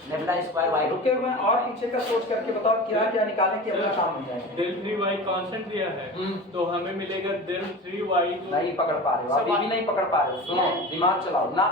नेबला स्क्वायर y रुके हुए हैं, और पीछे का सोच करके बताओ क्या क्या निकालें कि अपना काम हो जाएगा। del 3y कांस्टेंट दिया है, तो हमें मिलेगा del 3y। नहीं पकड़ पा रहे हो, अभी भी नहीं पकड़ पा रहे हो। सुनो, दिमाग चलाओ ना।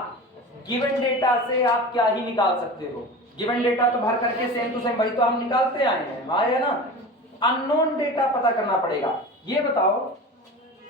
गिवन डेटा से आप क्या ही निकाल सकते हो? गिवन डेटा तो भर करके सेम टू सेम वही तो हम निकालते आए हैं, आए ना। अननोन डेटा पता करना पड़ेगा। ये बताओ,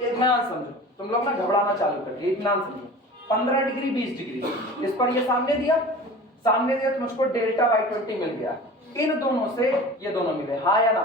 इतना समझो, तुम लोग ना घबराना चालू कर दिए, इतना समझो। 15 डिग्री 20 डिग्री, इस पर ये सामने दिया तो मुझको डेल्टा y20 मिल गया। इन दोनों से ये दोनों मिले, हाँ या ना।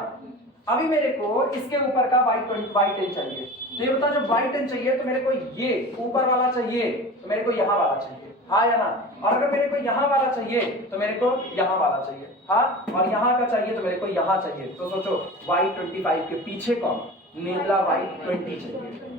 अभी मेरे को इसके ऊपर का y10 चाहिए, तो ये बताओ, जब y10 चाहिए तो मेरे को ये ऊपर वाला चाहिए, तो मेरे को यहाँ वाला चाहिए, हाँ या ना। और अगर मेरे को यहाँ वाला चाहिए तो मेरे को यहाँ वाला चाहिए, हाँ, और यहाँ का चाहिए तो मेरे को यहाँ चाहिए। तो सोचो, y25 के पीछे कौन? नेबला y20 चाहिए,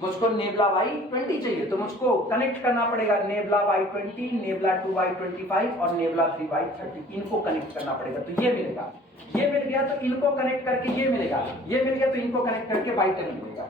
मुझको नेबला y20 चाहिए, तो मुझको कनेक्ट करना पड़ेगा नेबला y20, नेबला 2y25 और नेबला 3y30, इनको कनेक्ट करना पड़ेगा। तो ये मिलेगा, ये मिल गया तो इनको कनेक्ट करके ये मिलेगा, ये मिल गया तो इनको कनेक्ट करके y10 मिलेगा।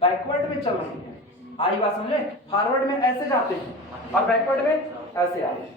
बैकवर्ड में चल रही है, आई बात समझे? फॉरवर्ड में ऐसे जाते हैं और बैकवर्ड में ऐसे आते हैं।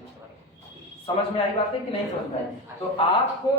समझ में आई बात है कि नहीं समझ में आई? तो आपको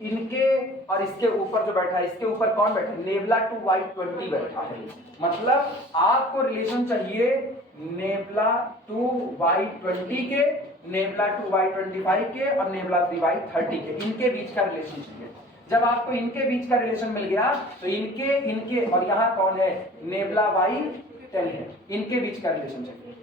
इनके और इसके ऊपर जो बैठा है, इसके ऊपर कौन बैठा है? नेबला 2y20 बैठा है। मतलब आपको रिलेशन चाहिए नेबला 2y20 के, नेबला 2y25 के और नेबला 3y30 के, इनके बीच का रिलेशन चाहिए। जब आपको इनके बीच का रिलेशन मिल गया तो इनके और यहाँ कौन है, नेबला y10 है, इनके बीच का रिलेशन चाहिए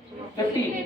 15।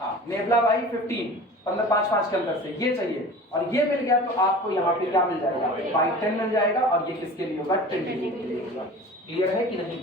हाँ, नेबला y15, 15 5 के अंदर से ये चाहिए, और ये मिल गया तो आपको यहाँ पे क्या मिल जाएगा, y10 मिल जाएगा, और ये किसके लिए होगा, 20 के लिए होगा। क्लियर है कि नहीं?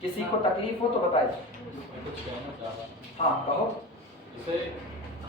किसी को तकलीफ हो तो बताए। मैं कुछ कहना चाह रहा हूँ। हाँ कहो। जैसे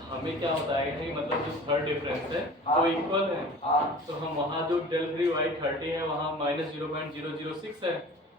हमें क्या होता है कि मतलब जो थर्ड डिफरेंस है हाँ। वो इक्वल है, हाँ। तो हम वहाँ जो del 3y30 है वहाँ -0.006 है,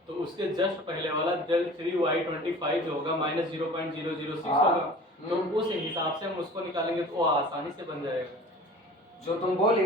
तो उसके जस्ट पहले वाला del 3y25 जो होगा -0.006 हाँ। होगा, तो उस हिसाब से हम उसको निकालेंगे तो वो आसानी से बन जाएगा। जो तुम बोले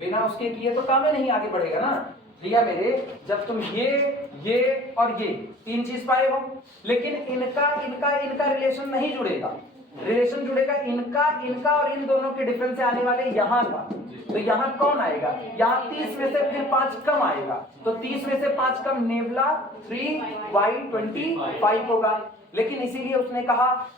बिना उसके किए तो काम ही नहीं आगे बढ़ेगा ना भैया मेरे। जब तुम ये और ये तीन चीज पाए हो, लेकिन इनका रिलेशन नहीं जुड़ेगा, रिलेशन जुड़ेगा इनका और इन दोनों के डिफरेंस से आने वाले यहाँ का। तो यहाँ कौन आएगा, यहाँ 30 में से फिर 5 कम आएगा, तो 30 में से 5 कम नेबला 3y25 होगा। लेकिन इसीलिए उसने कहा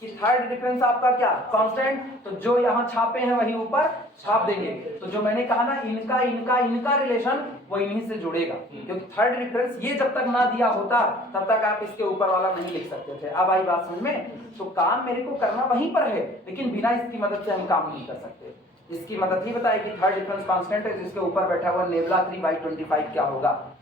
कि थर्ड डिफरेंस आपका क्या, कांस्टेंट, तो जो यहाँ छापे हैं वही ऊपर छाप देंगे। तो जो मैंने कहा ना इनका रिलेशन वो इन्हीं से जुड़ेगा, क्योंकि थर्ड डिफरेंस ये जब तक ना दिया होता तब तक आप इसके ऊपर वाला नहीं लिख सकते थे। अब आई बात समझ में? तो काम मेरे को करना वहीं पर है, लेकिन बिना इसकी मदद से हम काम नहीं कर सकते। इसकी मदद ही बताए कि थर्ड डिफरेंस कांस्टेंट है, जिसके ऊपर बैठा हुआ नेबला 3/25 क्या होगा,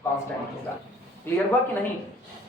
कांस्टेंट होगा। क्लियर हुआ कि नहीं?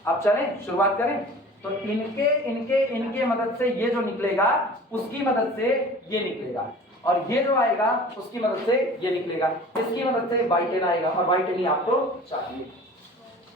अब चलें शुरुआत करें। तो इनके मदद से ये जो निकलेगा उसकी मदद से ये निकलेगा, और ये जो आएगा उसकी मदद से ये निकलेगा, इसकी मदद से y10 आएगा, और y10 ही आपको चाहिए।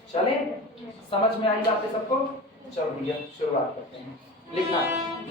चले, समझ में आई बातें सबको? चलो भैया शुरुआत करते हैं। लिखना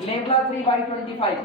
नेबला 3/25,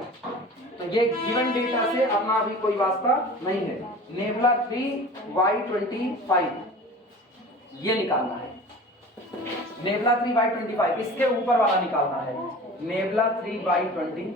तो ये गिवन डेटा से अपना अभी कोई वास्ता नहीं है। नेबला 3y25 ये निकालना है, नेबला 3/25 इसके ऊपर वाला निकालना है, नेबला 3/20।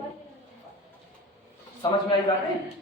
समझ में आई बात है?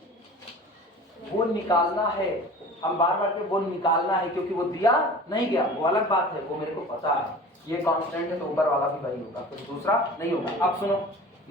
वो निकालना है, हम बार बार के वो निकालना है, क्योंकि वो दिया नहीं गया वो अलग बात है, वो मेरे को पता है ये कांस्टेंट है तो ऊपर वाला भी वही होगा, कुछ दूसरा नहीं होगा। अब सुनो,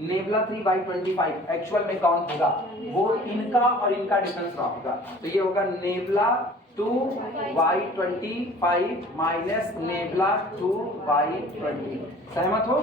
नेबला 3/25 एक्चुअल में कौन होगा, वो इनका और इनका डिफरेंस रहा होगा, तो ये होगा nebula 2y25 minus nebula 2y20। सहमत हो?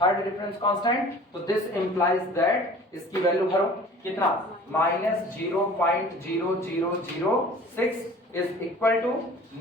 थर्ड डिफरेंस कांस्टेंट, तो दिस इंप्लाइज दैट इसकी वैल्यू भरो कितना, -0.0006 is equal to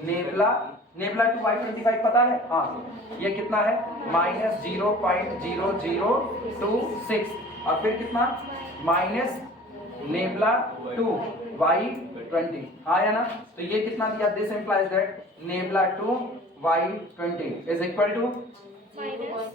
nebula 2y25 पता है, हाँ ये कितना है, -0.0026, और फिर कितना माइनस नेबला 2y20, हाँ या ना? तो ये कितना दिया, this implies that nabla 2y20 is equal to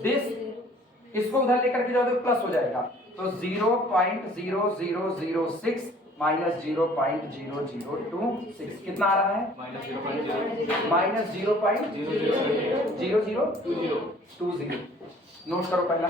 this, इसको उधर लेकर के जाओ तो प्लस हो जाएगा, तो 0.0006 माइनस 0.0026 कितना आ रहा है, -0.0020। नोट करो पहला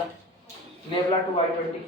नेबला 2y20,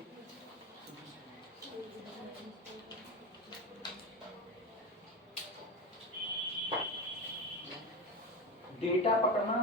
डेटा पकड़ना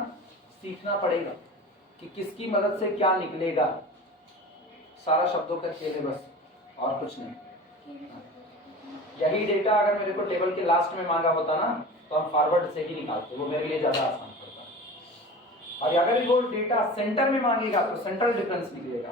सीखना पड़ेगा कि किसकी मदद से क्या निकलेगा, सारा शब्दों का खेल है बस, और कुछ नहीं। यही डेटा अगर मेरे को टेबल के लास्ट में मांगा होता ना तो हम फॉरवर्ड से ही निकालते, वो मेरे लिए ज्यादा आसान पड़ता। और अगर वो डेटा सेंटर में मांगेगा तो सेंट्रल डिफरेंस निकलेगा,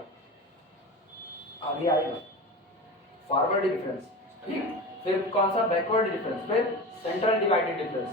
आगे आएगा फॉरवर्ड डिफरेंस, ठीक, फिर कौन सा बैकवर्ड डिफरेंस, फिर सेंट्रल डिवाइडेड डिफरेंस,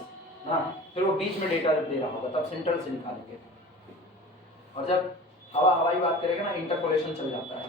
हाँ, फिर वो बीच में डेटा जब दे रहा होगा तब सेंट्रल से निकालेंगे। और जब हवाई बात करेगा ना, इंटरपोलेशन चल जाता है,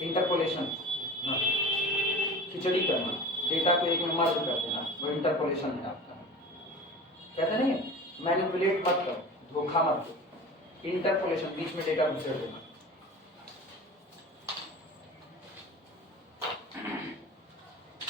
इंटरपोलेशन, हाँ, खिचड़ी करना, डेटा को एक में मर्ज कर देना, वो इंटरपोलेशन है आपका। कहते नहीं मैनिपुलेट मत करो, धोखा मत दो, इंटरपोलेशन, बीच में डेटा घुसेड़ देना।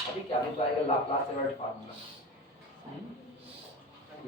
अभी क्या भी तो आएगा, Laplace Everett formula,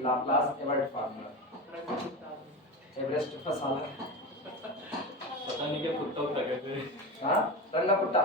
Laplace Everett formula, Everest masala, पता नहीं क्या कुत्ता उठा कहते हैं। हाँ, रंगा पुट्टा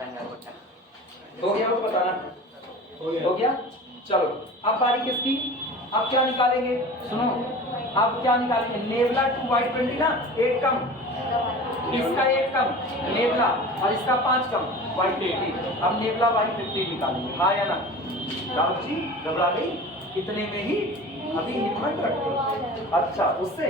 रंगा गोटा। हो गया, वो बताना हो गया। चलो अब बारी किसकी, अब क्या निकालेंगे, सुनो, अब क्या निकालेंगे, नेबला टू y20 ना, 8 कम, इसका 8 कम नेबला और इसका 5 कम y50। अब नेबला y50 निकालेंगे, हाँ या ना? राहुल जी घबरा गई, इतने में ही अभी हिम्मत रखो। अच्छा उससे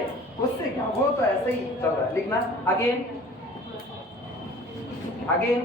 क्या, वो तो ऐसे ही चल रहा है। लिखना again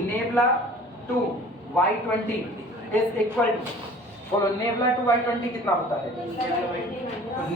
nabla two y20 is equal to, बोलो नेबला टू y20 कितना होता है?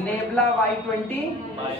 Nabla y20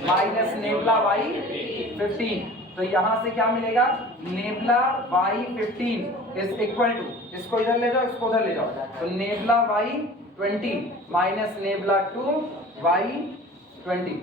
minus nabla y15। तो यहां से क्या मिलेगा, nebula y15 is equal to, इसको इधर ले जाओ, इसको उधर ले जाओ, तो nebula y20 minus nebula 2 y20,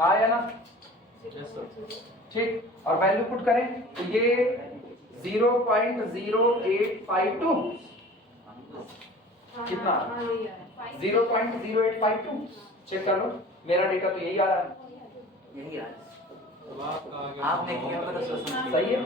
आया ना? ठीक, और वैल्यू पुट करें तो ये 0.0852 कितना, 0.0852, चेक कर लो, मेरा डेटा तो यही आ रहा है, यही आज आपने किया होगा तो सोच सही है।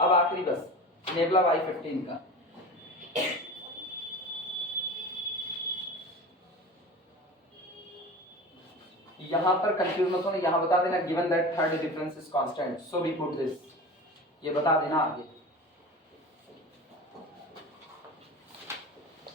अब आखिरी बस नेबला y15 का, यहां पर कंफ्यूज मत होना, यहां बता देना given that third difference is constant, so we put this, ये बता देना आगे।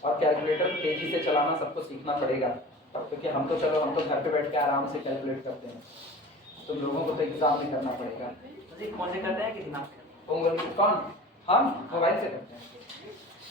और कैलकुलेटर तेजी से चलाना सबको सीखना पड़ेगा, क्योंकि हम तो चलो हम तो घर पे बैठ के आराम से कैलकुलेट करते हैं, तो लोगों को तो एग्जाम में करना पड़ेगा। जी कौन से करते हैं कि दिमाग उंगली कौन, हम मोबाइल से करते हैं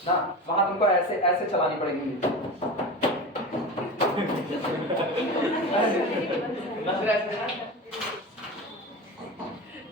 ना, वहां तुमको ऐसे ऐसे चलानी पड़ेगी।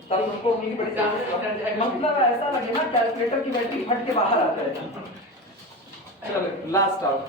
तब तुमको उंगली पड़ जाए, मतलब ऐसा लगे ना कैलकुलेटर की बैटरी फट के बाहर आता है। चलो लास्ट आउट,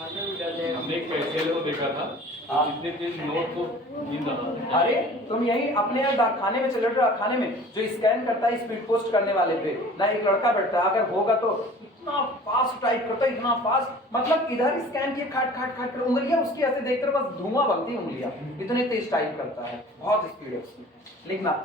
हमने एक पैसेल को देखा था, जितने तेज नोट को गिन रहा था। अरे तुम यही अपने खाने में चले जाओ, खाने में जो स्कैन करता है स्पीड पोस्ट करने वाले पे ना, एक लड़का बैठता है, अगर होगा तो इतना फास्ट टाइप करता है, इतना फास्ट, मतलब इधर स्कैन किए खाट खाट खाट कर उंगलियां उसकी ऐसे देखते रहो, बस धुआं बनती है उंगलियां, इतने तेज टाइप करता है, बहुत स्पीड है उसकी। लिखना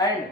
and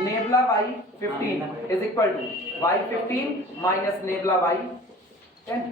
nabla y15 is equal to y15 minus nabla y10,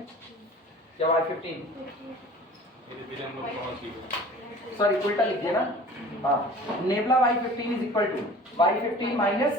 क्या y15, धीरे-धीरे हम लोग पहुंच गए। सॉरी उल्टा लिख दिया ना, हाँ, nabla y15 is equal to y15 minus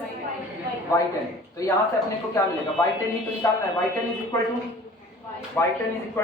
y10, तो यहाँ से अपने को क्या मिलेगा, y10 ही तो निकालना है, y10 is equal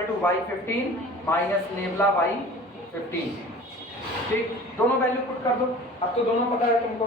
to y15 minus nabla y15। ठीक, दोनों वैल्यू पुट कर दो, अब तो दोनों पता है तुमको,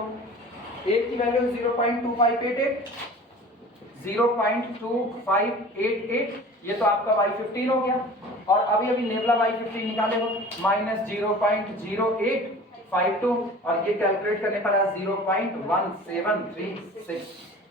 एक की वैल्यू 0.2588, 0.2588, ये तो आपका y15 हो गया, और अभी नेबला y15 निकाले हो माइनस 0.0852, और ये कैलकुलेट करने पर आया 0.1736।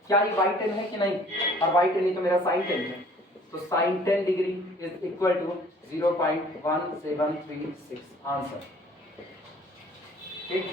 क्या ये y10 है कि नहीं, और y10 ही तो मेरा sin 10 है, तो sin 10 degree is equal to 0.1736 answer. ठीक,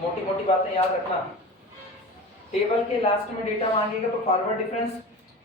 मोटी मोटी बातें याद रखना, टेबल के लास्ट में डेटा मांगेगा तो फॉरवर्ड डिफरेंस,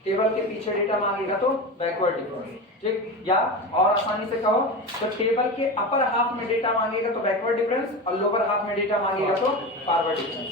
टेबल के पीछे डेटा मांगेगा तो बैकवर्ड डिफरेंस। ठीक, या और आसानी से कहो तो टेबल के अपर हाफ में डेटा मांगेगा तो बैकवर्ड डिफरेंस, और लोअर हाफ में डेटा मांगेगा तो फॉरवर्ड डिफरेंस।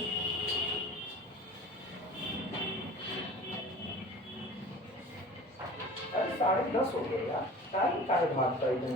अरे 10:30 हो गए यार, टाइम काहे भागता है इतने,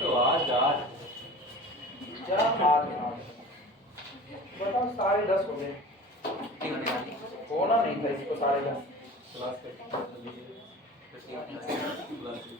तो आज क्या बात है, बताओ 10:30 हो गए, होना नहीं था इसको 10:30।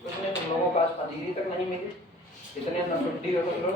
इतने तुम लोगों का आज पनीरी तक नहीं मिली, इतने नसुड्डी हो तुम लोग।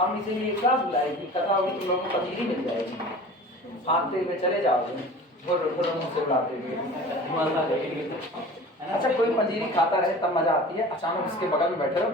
हम इसीलिए क्या बुलाए कि कथा होगी, तुम लोगों को पनीरी मिल जाएगी, भागते हुए चले जाओगे मुंह से उड़ाते हुए। अच्छा कोई पंजीरी खाता रहे तब मजा आती है, अचानक उसके बगल में बैठे रहो,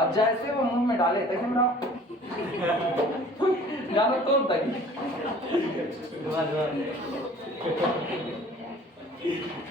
अब जैसे वो मुंह में डाले तैसे मेरा जानो तो तक।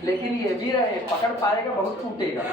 लेकिन ये भी रहे, पकड़ पाएगा बहुत टूटेगा,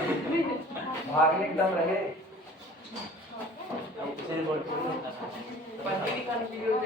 भागने एकदम रहे। पनीर खाने की जगह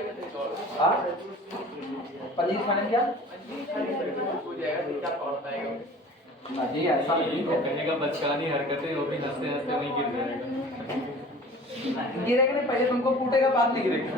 पनीर खाने क्या हो जाएगा, क्या पड़ता है जी, ऐसा नहीं है, कहने का बचकानी हरकतें, वो भी हंसते हंसते वहीं गिर जाएगा। गिरेगा नहीं, पहले तुमको कूटेगा बाद में गिरेगा।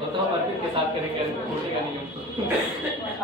वो तो हम अर्पित के साथ करेंगे, टूटेगा नहीं हमको।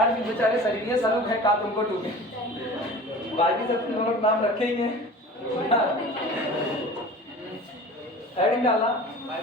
अरे भी बेचारे शरीर सलूक है का तुमको टूटे, बाकी सब तुम लोग नाम रखे ही हैं। हेडिंग डाला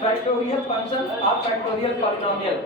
factorial function of factorial polynomial,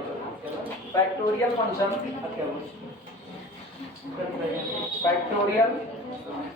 factorial function factorial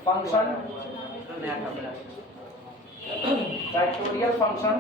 function factorial function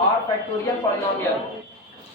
और फैक्टोरियल पॉलिनोमियल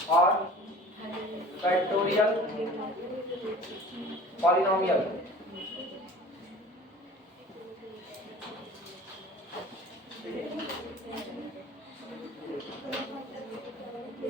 और फैक्टोरियल पॉलिनोमियल।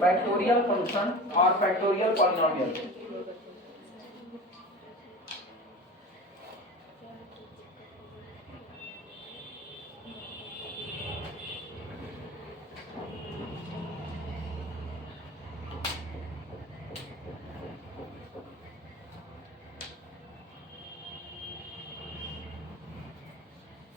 फैक्टोरियल फंक्शन और फैक्टोरियल पॉलिनोमियल।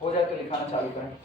हो जाए तो लिखाना चालू करें।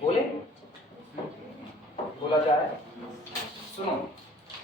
बोले बोला जाए, सुनो,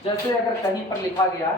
जैसे अगर कहीं पर लिखा गया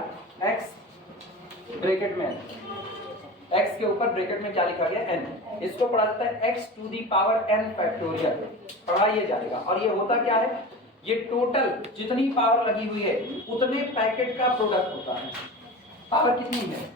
x ब्रैकेट में, x के ऊपर ब्रैकेट में क्या लिखा गया n, इसको पढ़ा जाता है x to the power n factorial, पढ़ाइए जाएगा। और ये होता क्या है, ये टोटल जितनी पावर लगी हुई है उतने पैकेट का प्रोडक्ट होता है। पावर कितनी है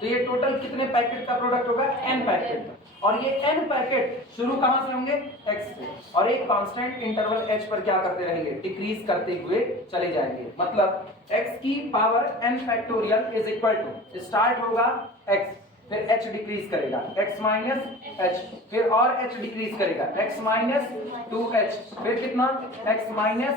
तो ये टोटल कितने पैकेट का प्रोडक्ट होगा, n पैकेट। और ये n पैकेट शुरू कहां से होंगे, x से, और एक कांस्टेंट इंटरवल h पर क्या करते रहेंगे, डिक्रीज करते हुए चले जाएंगे। मतलब x की power n factorial is equal to, start होगा x, फिर h डिक्रीज करेगा x माइनस h, फिर और h डिक्रीज करेगा x माइनस 2h, फिर कितना x माइनस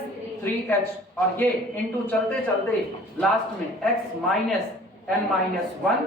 3h, और ये इनटू चलते चलते लास्ट में x माइनस n माइनस 1।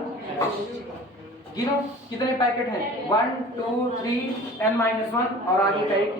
गिनो कितने पैकेट हैं, 1 2 3 n माइनस 1 और आगे का एक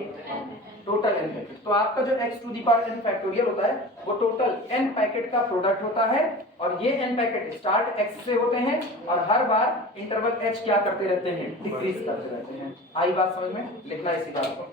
टोटल n पैकेट। तो आपका जो x to the power n factorial होता है वो टोटल n पैकेट का प्रोडक्ट होता है, और ये n पैकेट स्टार्ट x से होते हैं और हर बार इंटरवल h क्या करते रहते हैं, डिक्रीज करते रहते हैं। आई बात समझ में, लिखना इसी बात को।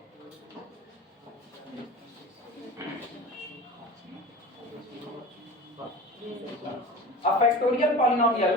अ फैक्टोरियल पॉलिनोमियल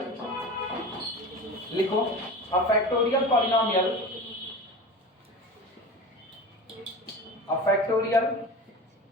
लिखो, a factorial polynomial, a factorial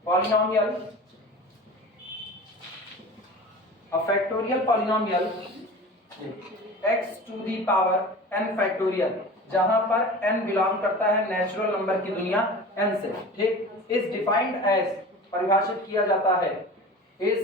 polynomial, a factorial polynomial x to the power n factorial, जहां पर n बिलोंग करता है नेचुरल नंबर की दुनिया n से, ठीक, इज डिफाइंड एज, परिभाषित किया जाता है, इज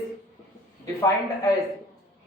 डिफाइंड एज,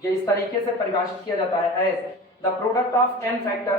ये इस तरीके से परिभाषित किया जाता है, as the product of n factor,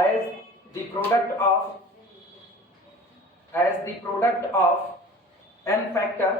as the product of, as the product of n factor,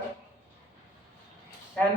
n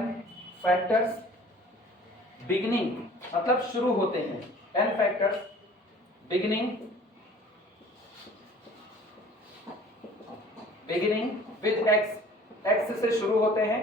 factors beginning, मतलब शुरू होते हैं, n factors beginning, beginning with x, x से शुरू होते हैं,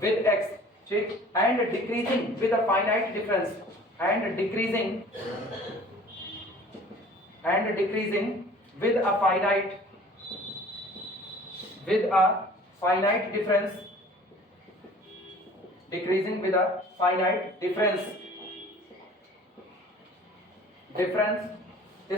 विद x, ठीक, and decreasing with a finite difference, and decreasing with a finite, with a finite difference, decreasing with a finite difference,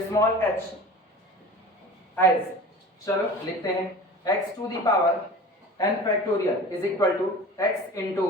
small h, as, चलो लिखते हैं, x to the power n factorial is equal to x into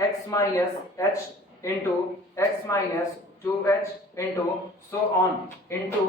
x minus h into x minus 2h into so on into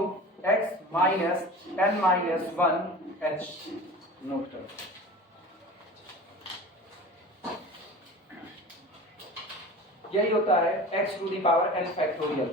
x minus n minus 1 h। Note करो, यही होता है x to the power n factorial.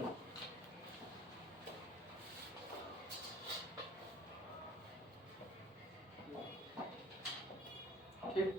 ठीक,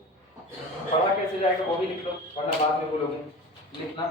पढ़ा कैसे जाएगा वो भी लिख लो, वरना बाद में बोलोगे, लिखना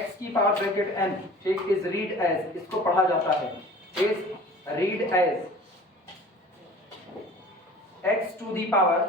x की पावर ब्रैकेट n, ठीक, इज रीड एज, इसको पढ़ा जाता है, is read as x to the power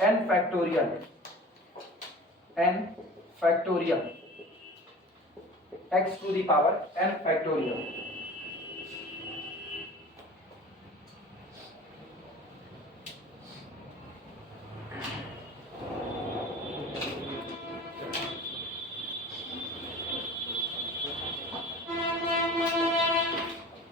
n factorial x to the power n factorial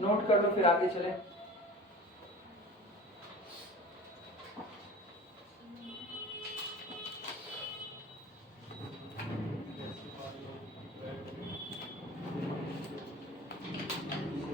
note कर लो फिर आगे चले।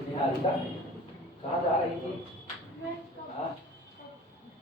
निहारिका कहाँ जा रही थी? हाँ,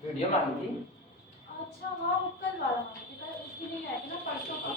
वीडियो में आई थी। अच्छा हाँ वो कल वाला कल उसकी नहीं आई थी ना परसों का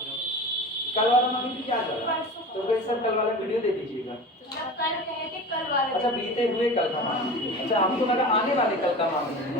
कल वाला मांगी थी क्या कर? परसों तो फिर सर कल वाला वीडियो दे दीजिएगा। जब कल कहे थे कल वाला अच्छा बीते हुए कल का मांगी थी। अच्छा हमको लगा आने वाले कल का मांगी थी।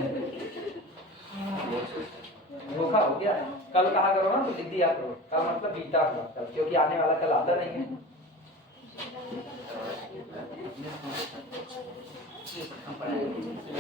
धोखा हो गया। कल कहा करो ना तो लिख दिया करो कल मतलब बीता हुआ कल, क्योंकि आने वाला कल आता नहीं है।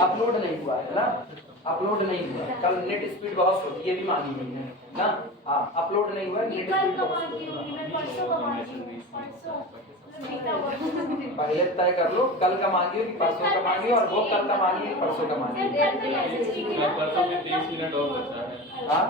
अपलोड नहीं हुआ है ना, अपलोड नहीं हुआ। कल नेट स्पीड बहुत होती है, ये भी मानी हुई है ना। हाँ अपलोड नहीं हुआ, नेट कल स्पीड का मांगी होगी मैं परसों का मांगी हूँ परसों बीता हुआ पहले तय कर लो कल का मांगी हो कि परसों का मांगी हो, और वो कल का मांगी है परसों का मांगी। परसों में 30 मिनट और बचा है। हाँ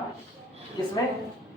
किसमें?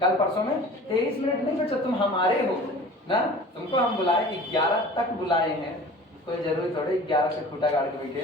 कल परसों में 23 मिनट नहीं बचा। तुम हमारे हो ना, तुमको हम बुलाए 11 तक बुलाए हैं, कोई जरूरी थोड़ी 11 से खूटा गाड़ के बैठे।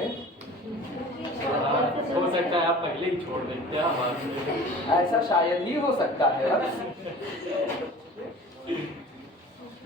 हो सकता है आप पहले ही छोड़ दें, क्या बात है। ऐसा शायद ही हो सकता है।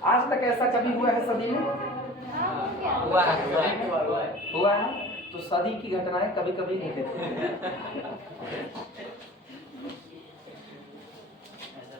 आज तक ऐसा कभी हुआ है सदी में? हुआ है हुआ है। तो सदी की घटनाएं कभी कभी नहीं होती।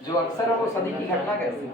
जो अक्सर है वो सदी की घटना कैसे?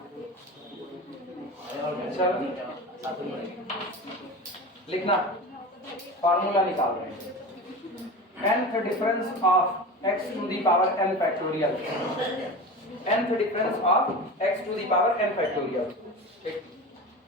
चलो लिखना, फॉर्मूला निकाल रहे हैं। nth difference of x to the power n factorial, nth difference of x to the power n factorial,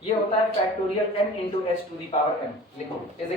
ये होता है factorial n into h to the power n। लिखो is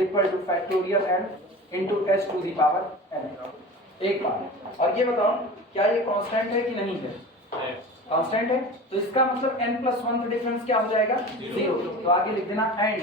equal to factorial n into h to the power n। एक बार और ये बताओ क्या ये कांस्टेंट है कि नहीं है? कांस्टेंट है, तो इसका मतलब n+1 का डिफरेंस क्या हो जाएगा? 0। तो आगे लिख देना and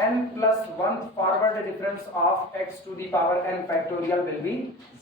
n+1 forward difference of x to the power n factorial will be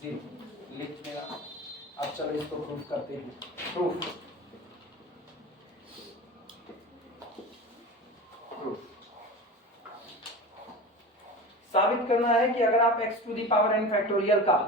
0। लिख देना। अब चलो इसको प्रूफ करते हैं। प्रूफ साबित करना है कि अगर आप x to the power n factorial का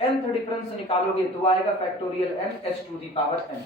nth डिफरेंस निकालोगे तो आएगा factorial n h to the power n,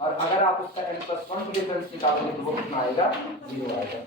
और अगर आप उसका n+1 डिफरेंस निकालोगे तो वो कितना आएगा? 0 आएगा।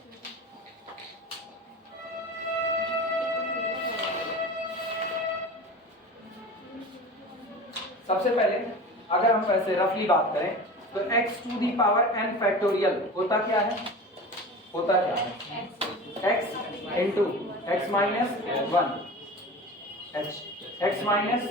सबसे पहले अगर हम ऐसे रफली बात करें तो x to the power n factorial होता क्या है? x into x minus 1 h, x minus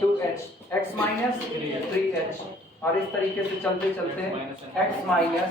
2h, x minus 3h, और इस तरीके से चलते चलते x minus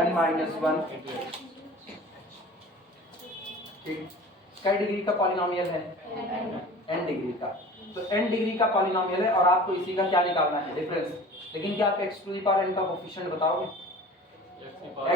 n minus 1। कई डिग्री का पॉलिनोमियल है? n डिग्री का। तो n डिग्री का पॉलिनोमियल है और आपको इसी का क्या निकालना है? डिफरेंस। लेकिन क्या आप x to the power n का कोफिशिएंट बताओगे?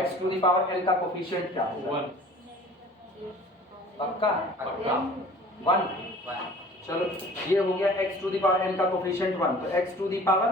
x to the power n का कोफिशिएंट क्या है? 1। पक्का? 1। चलो ये हो गया x to the power n का कोफिशिएंट 1। तो x to the power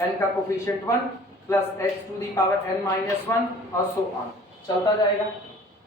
n का coefficient 1 plus x to the power n minus 1 और सो ऑन चलता जाएगा।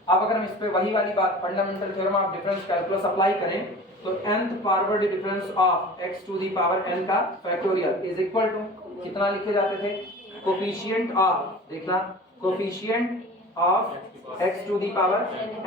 अब अगर हम इस पे वही वाली बात fundamental theorem of difference calculus apply करें तो nth forward difference of x to the power n का फैक्टोरियल इज इक्वल टू कितना लिखे जाते थे? कोफिशिएंट ऑफ, देखना, coefficient of x to the power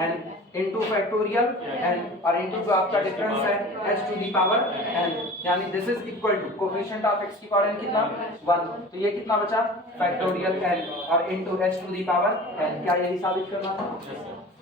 n into factorial n और into जो आपका डिफरेंस है h to the power n, यानी this is equal to coefficient of x की पावर n कितना? 1। तो ये कितना बचा? फैक्टोरियल n और into h to the power n। क्या यही साबित करना था?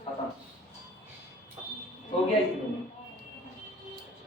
खत्म हो गया।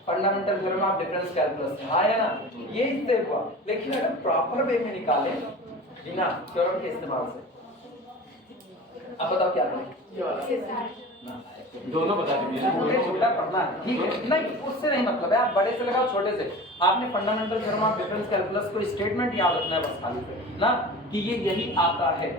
Fundamental theorem of difference calculus है, हाँ या ना? ये इससे हुआ, लेकिन अगर प्रॉपर वे में निकाले बिना थ्योरम के इस्तेमाल से। अब बताओ क्या करें? ये वाला दोनों बता दीजिए। छोटे छोटा पढ़ना है, ठीक है? नहीं, उससे नहीं मतलब है, आप बड़े से लगाओ छोटे से। आपने fundamental theorem of difference calculus को स्टेटमेंट याद रखना है बस खाली ना, कि ये यही आता है,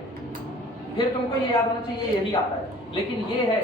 फिर तुमको ये याद होना चाहिए यही आता है। लेकिन ये है,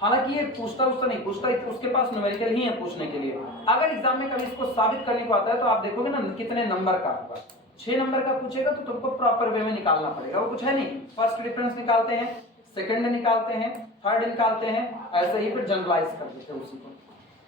हालांकि ये पूछता नहीं पूछता, उसके पास न्यूमेरिकल ही है पूछने के लिए। अगर एग्जाम में कभी इसको साबित करने को आता है तो आप देखोगे ना कितने नंबर का होगा। 6 नंबर का पूछेगा तो तुमको प्रॉपर वे में निकालना पड़ेगा, वो कुछ है नहीं, फर्स्ट डिफरेंस निकालते हैं, सेकंड निकालते हैं, थर्ड निकालते हैं, ऐसे ही फिर जनरलाइज कर देते हैं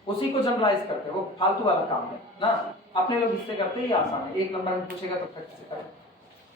उसी को जनरलाइज करते हैं। वो फालतू वाला काम है ना, अपने लोग इससे करते हैं, ये आसान है। 1 नंबर में पूछेगा तो प्रैक्टिस करें,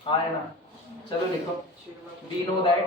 हाँ है ना। चलो लिखो, वी नो दैट,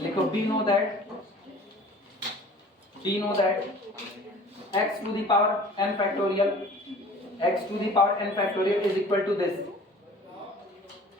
लिखो we know that x to the power n factorial, x to the power n factorial is equal to this,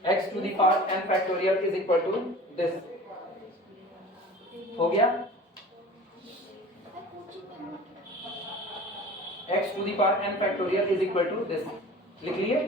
x to the power n factorial is equal to this। हो गया? x to the power n factorial is equal to this, लिख लिए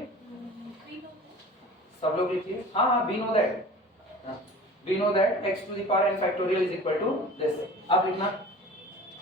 सब लोग? लिखिए, हाँ हाँ, we know that x to the power n factorial is equal to this। अब लिखना,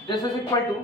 this is equal to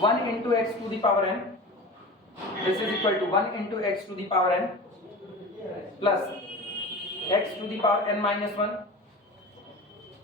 1 into x to the power n, this is equal to 1 into x to the power n plus x to the power n minus 1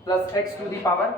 plus x to the power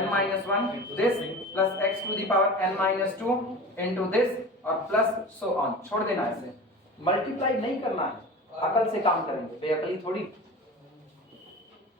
n minus 1, this plus x to the power n minus 2 into this और plus so on। छोड़ देना, ऐसे multiply नहीं करना है, अकल से काम करेंगे, बेअकली थोड़ी।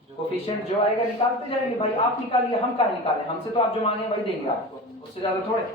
कोफिशिएंट जो आएगा निकालते जाएंगे भाई, आप निकालिए, हम कहाँ निकालें, हमसे तो आप जो मांगे वही देंगे आपको, उससे ज्यादा थोड़े।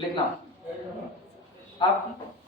लिखना अब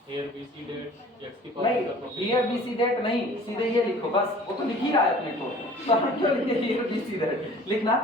here bc det x की नहीं, here bc det नहीं, सीधे ये लिखो बस, वो तो लिख ही रहा है अपने को, तो हम क्यों लिखे here bc det। लिखना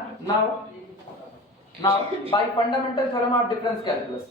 now by fundamental theorem of difference calculus,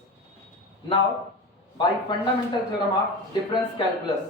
now by fundamental theorem of difference calculus,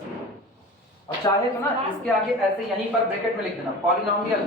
और चाहे तो ना इसके आगे ऐसे यहीं पर ब्रैकेट में लिख देना, polynomial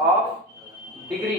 of degree,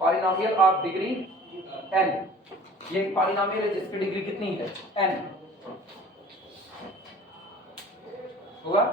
polynomial of degree n, ये एक पॉलिनोमियल है जिसकी डिग्री कितनी है n, होगा?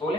बोले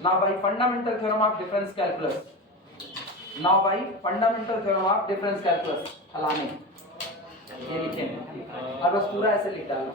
now bye fundamental theorem of difference calculus, now bye fundamental theorem of difference calculus, फलाने ये लिखे हैं, अब बस पूरा ऐसे लिख डालो,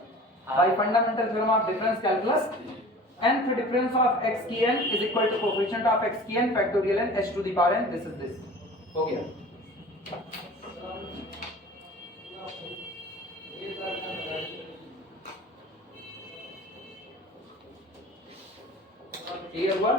bye fundamental theorem of difference calculus nth difference of x की n is equal to coefficient of x की n factorial n h to the power n, this is this। हो गया? क्लियर हुआ?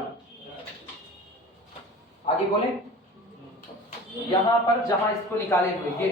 आगे बोले, यहां पर जहां इसको निकाले हुए ये,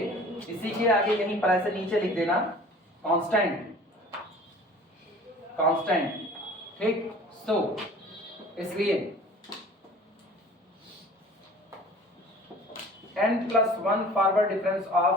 इसी के आगे यहीं पर ऐसे नीचे लिख देना कांस्टेंट, ठीक? सो इसलिए n plus 1 forward difference of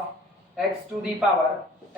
x to the power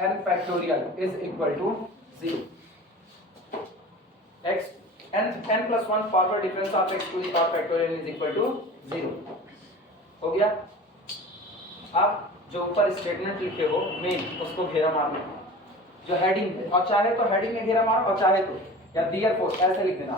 n factorial is equal to 0। n plus 1 forward difference of x to the power factorial is equal to 0। हो गया? अब जो ऊपर स्टेटमेंट लिखे हो मेन, उसको घेरा मार लो, जो हेडिंग है, और चाहे तो हेडिंग में घेरा मारो, और चाहे तो या देयरफॉर ऐसे लिख देना,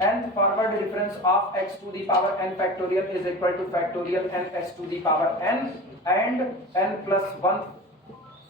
n forward difference of x to the power n factorial is equal to factorial n h to the power n, and n plus 1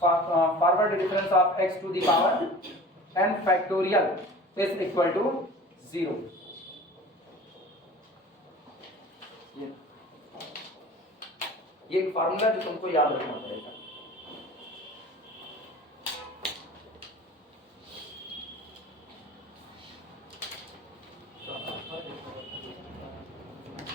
forward difference of x to the power n factorial is equal to 0। ये एक formula जो तुमको याद रखना पड़ेगा।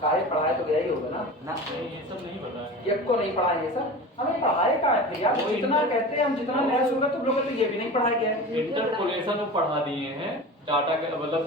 काहे पढ़ाया तो गया ही होगा ना? ये सब नहीं पता है, ये को नहीं पढ़ाया ये सब, हमें पढ़ाए कहाँ है फिर यार? जितना कहते हैं हम, जितना नया होगा तुम लोगों को तो ये भी नहीं पढ़ाया गया है। इंटरपोलेशन में पढ़ा दिए हैं, डाटा का मतलब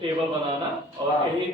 टेबल बनाना, और यही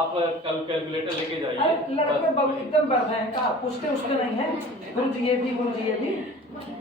आप कल कैलकुलेटर लेके जाइए। अरे लड़के बहुत एकदम बढ़ हैं, कहाँ पूछते उसके नहीं है, गुरुजी ये भी, गुरुजी ये भी।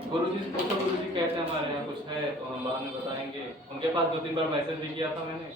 गुरुजी पूछो, गुरुजी कहते हैं हमारे यहाँ कुछ है तो हम बाद में बताएंगे। उनके पास 2-3 बार मैसेज भी किया था मैंने,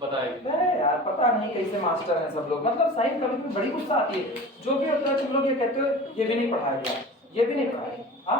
बताएंगे। यार पता नहीं कैसे मास्टर हैं सब लोग, मतलब सही कभी कभी बड़ी गुस्सा आती है। जो भी होता है तुम लोग ये कहते हो ये भी नहीं पढ़ाया गया, ये भी नहीं पढ़ाए, हाँ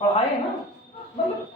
पढ़ाए ना, मतलब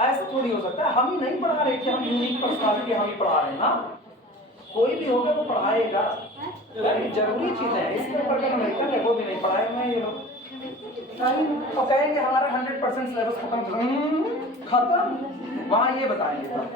ऐसा थोड़ी हो सकता है हम ही नहीं पढ़ा रहे कि हम यूनिक पर्सनालिटी हम ही पढ़ा रहे हैं। हाँ कोई भी होगा वो पढ़ाएगा, यार ये जरूरी चीज है। इसके ऊपर जो अमेरिकन है वो भी नहीं पढ़ाए हुए ये लोग, तो कहेंगे हमारा 100% सिलेबस खत्म, वहाँ ये बताएंगे अब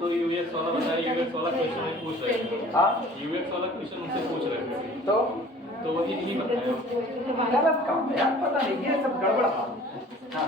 तो यूएक्स वाला बताया, यूएक्स वाला क्वेश्चन पूछ रहे हैं, हाँ यूएक्स वाला क्वेश्चन उनसे पूछ रहे थे तो वही नहीं बताया। गलत काम है यार, पता नहीं ये सब गड़बड़ है। हाँ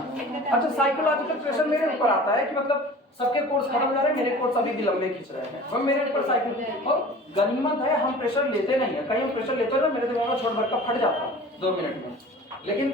अच्छा साइकोलॉजिकल प्रेशर मेरे ऊपर आता है कि मतलब सबके कोर्स खत्म हो जा रहे हैं, मेरे कोर्स अभी भी लंबे खींच रहे हैं और मेरे ऊपर साइकिल। और गनीमत है हम प्रेशर लेते नहीं है, कहीं हम प्रेशर लेते ना मेरे दिमाग में छोड़ भर का फट जाता 2 मिनट में। लेकिन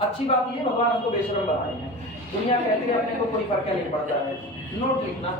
अच्छी बात ये भगवान हमको बेशरम बनाए हैं, दुनिया कहती है अपने को कोई फर्क नहीं पड़ता है। नोट लिखना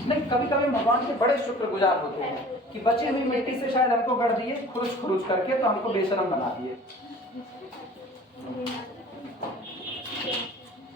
नहीं, कभी कभी भगवान के बड़े शुक्रगुजार होते हैं कि बची हुई मिट्टी से शायद हमको गढ़ दिए खुरुच खुरुच करके, तो हमको बेशरम बना दिए।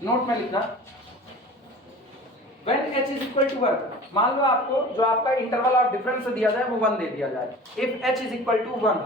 नोट में लिखना when h is equal to 1, मान लो आपको जो आपका इंटरवल ऑफ डिफरेंस दिया जाए वो 1 दे दिया जाए। if h is equal to 1,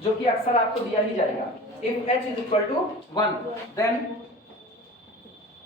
जो कि अक्सर आपको दिया ही जाएगा, if h is equal to 1 then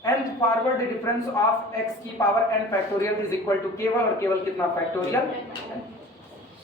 nth forward difference of x की power n factorial is equal to केवल और केवल कितना फैक्टोरियल,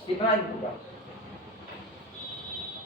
कितना ही होगा।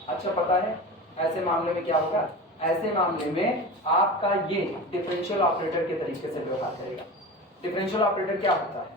अच्छा पता है ऐसे मामले में क्या होगा, ऐसे मामले में आपका ये डिफरेंशियल ऑपरेटर के तरीके से व्यवहार करेगा। डिफरेंशियल ऑपरेटर क्या होता है,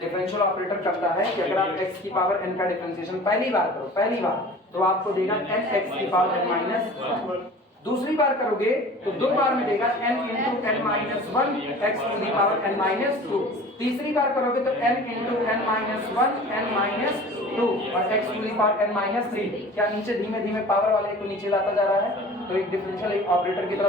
डिफरेंशियल ऑपरेटर करता है कि अगर आप x की पावर n का डिफरेंशिएशन पहली बार करो, पहली बार तो आपको देगा n x की पावर n माइनस 1, दूसरी बार करोगे तो 2 बार में देगा n into n minus 1 x to the power n minus 2, तीसरी बार करोगे तो n into n minus 1 n minus 2 और x to the power n minus 3। क्या नीचे धीमे धीमे पावर वाले को नीचे लाता जा रहा है, तो एक डिफरेंशियल एक ऑपरेटर की तरह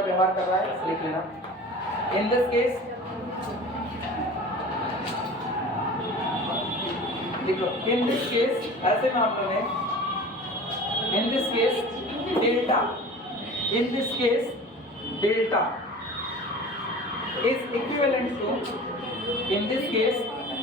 व्यवहार कर रहा है। लिख लेना इन दिस केस, लिखो इन दिस केस, ऐसे मामले में in this case delta, in this case delta is equivalent to, in this case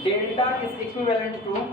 delta is equivalent to,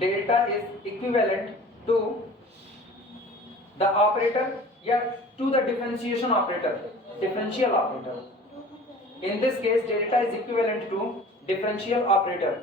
delta is equivalent to the operator या to the differentiation operator, differential operator. In this case delta is equivalent to differential operator,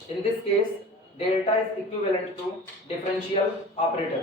in this case delta is equivalent to differential operator।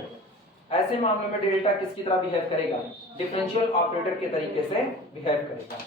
ऐसे मामले में delta किसकी तरह behave करेगा, differential operator के तरीके से बिहेव करेगा।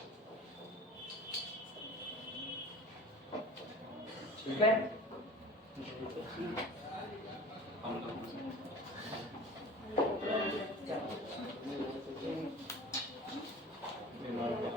ठीक है,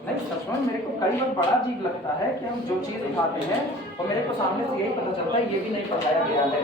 नहीं सच में मेरे को कई बार बड़ा अजीब लगता है कि हम जो चीज उठाते हैं और मेरे को सामने से यही पता चलता है ये भी नहीं पढ़ाया गया है,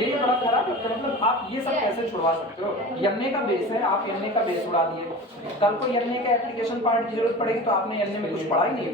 ये बड़ा खराब लगता है। मतलब आप ये सब कैसे छुड़वा सकते हो, एनए का बेस है, आप एनए का बेस उड़ा दिए, कल को एनए का एप्लीकेशन पार्ट की जरूरत पड़ेगी तो आपने एनए में कुछ पढ़ा ही नहीं,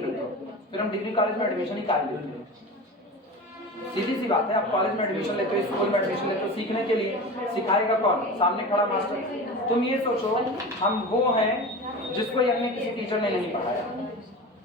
फिर हम डिग्री कॉलेज में एडमिशन ही काट लेते हैं। सीधी सी बात है, आप कॉलेज में एडमिशन लेते हो, स्कूल में एडमिशन लेते हो, सीखने के लिए, सिखाएगा कौन, सामने खड़ा मास्टर। तुम ये सोचो हम वो हैं जिसको एनए किसी टीचर ने नहीं पढ़ाया,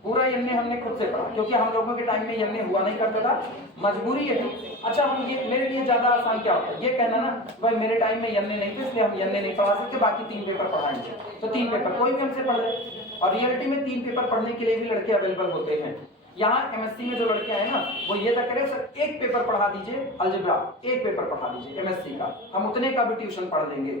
पूरा एनए हमने खुद से पढ़ा, क्योंकि हम लोगों के टाइम में एनए हुआ नहीं करता था, मजबूरी है। अच्छा हम ये, मेरे लिए ज्यादा आसान क्या होता है ये कहना ना भाई मेरे टाइम में एनए नहीं थे इसलिए हम एनए नहीं पढ़ा सकते, बाकी 3 पेपर पढ़ाएंगे, तो 3 पेपर कोई भी हमसे पढ़ ले। और रियलिटी में 3 पेपर पढ़ने के लिए भी लड़के अवेलेबल होते हैं। यहाँ एमएससी में जो लड़के आए ना वो ये तक करें सर 1 पेपर पढ़ा दीजिए अलजेब्रा, 1 पेपर पढ़ा दीजिए एमएससी का, हम उतने का भी ट्यूशन पढ़ देंगे,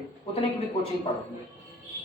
उतने की भी कोचिंग पढ़ देंगे।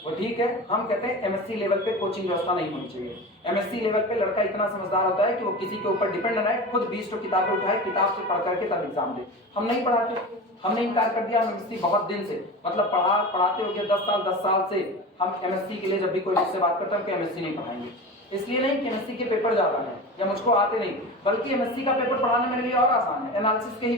वो ठीक है, हम कहते हैं एमएससी लेवल पे कोचिंग व्यवस्था नहीं होनी चाहिए। एमएससी लेवल पे लड़का इतना समझदार होता है कि वो किसी के ऊपर डिपेंड न रहे, खुद 20 किताबें उठाए, किताब से पढ़ करके तब एग्जाम दे। हम नहीं पढ़ाते, हमने इनकार कर दिया। हम एमएससी बहुत दिन से, मतलब पढ़ाते हो गए 10 साल से हम एमएससी के लिए जब भी कोई मुझसे बात करता है कि एमएससी नहीं पढ़ाएंगे, इसलिए नहीं कि एमएससी के पेपर ज्यादा है या मुझको आते नहीं, बल्कि एमएससी का पेपर पढ़ाना मेरे लिए और आसान है। एनालिसिस के ही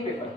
पेपर है,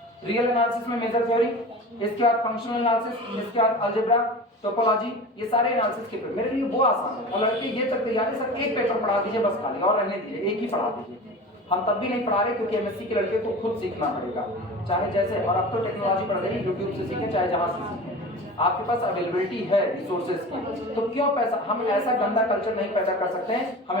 रियल एनालिसिस में मेजर थ्योरी, इसके बाद फंक्शनल एनालिसिस, इसके बाद अलजेब्रा, टोपोलॉजी, ये सारे एनालिसिस के पेपर मेरे लिए वो आसान है। और लड़के ये तक तैयारी सर 1 पेपर पढ़ा दीजिए बस खाली, और रहने दीजिए 1 ही पढ़ा दीजिए। हम तब भी नहीं पढ़ा रहे क्योंकि एमएससी के लड़के को खुद सीखना पड़ेगा, चाहे जैसे। और अब तो टेक्नोलॉजी बढ़ गई, यूट्यूब से सीखे चाहे जहाँ से सीखे, आपके पास अवेलेबिलिटी है रिसोर्सेज की, तो क्यों पैसा, हम ऐसा गंदा कल्चर नहीं पैदा कर सकते हैं। हम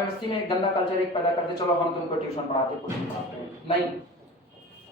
एमएससी में एक गंदा कल्चर एक पैदा करते चलो हम तुमको ट्यूशन पढ़ाते, कोचिंग पढ़ाते हैं, नहीं।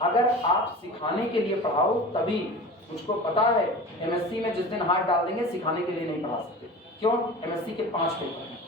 अगर आप सिखाने के लिए पढ़ाओ तभी, मुझको पता है एमएससी में जिस दिन हाथ डाल देंगे सिखाने के लिए नहीं पढ़ा सकते। क्यों? एमएससी के 5 पेपर हैं,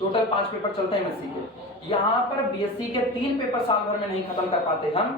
टोटल 5 पेपर चलते हैं एमएससी के। यहाँ पर बीएससी के 3 पेपर साल भर में नहीं खत्म कर पाते हम,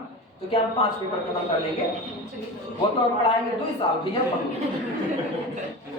तो क्या हम 5 पेपर खत्म कर लेंगे? वो तो हम पढ़ाएंगे 2 ही साल भैया।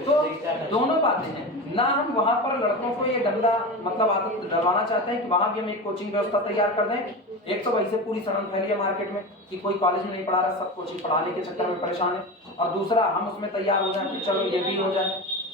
तो दोनों बातें हैं ना, हम वहाँ पर लड़कों को ये गंदा मतलब आदत डलवाना चाहते हैं कि वहाँ भी हम एक कोचिंग व्यवस्था तैयार कर दें। एक तो वैसे पूरी सड़न फैली है मार्केट में कि कोई कॉलेज में नहीं पढ़ा रहा, सब कोचिंग पढ़ाने के चक्कर में परेशान है, और दूसरा हम उसमें तैयार हो जाए कि चलो ये भी हो जाए,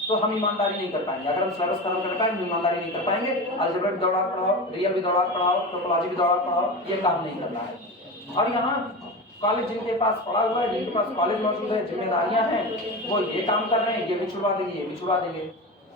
तो हम ईमानदारी नहीं कर पाएंगे। अगर हम सिलेबस खत्म कर पाए हम ईमानदारी नहीं कर पाएंगे। अलजेब्रा भी दौड़ा पढ़ाओ, रियल भी दौड़ा पढ़ाओ, टोपोलॉजी भी दौड़ा पढ़ाओ, ये काम नहीं करना है। और यहाँ कॉलेज जिनके पास पढ़ा हुआ है, जिनके पास कॉलेज मौजूद है, जिम्मेदारियां हैं, वो ये काम कर रहे हैं, ये भी छुड़वा देंगे, ये भी छुड़वा देंगे।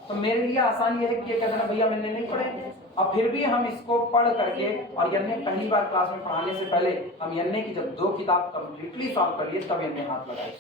तो मेरे लिए आसान ये है कि ये कहते हैं भैया मैंने नहीं पढ़े, और फिर भी हम इसको पढ़ करके, और यन्ने पहली बार क्लास में पढ़ाने से पहले हम यन्ने की जब 2 किताब कम्प्लीटली सॉल्व कर लिए तब यन्ने हाथ लगाए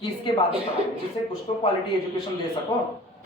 कि इसके बाद ही पढ़ाए, जिससे कुछ तो क्वालिटी एजुकेशन दे सको,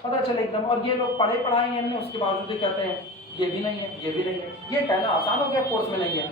पता चले एकदम। और ये लोग पढ़े पढ़ाए यन्ने, उसके बावजूद भी कहते हैं ये भी नहीं है, ये भी नहीं है। ये कहना आसान हो गया, कोर्स में नहीं है।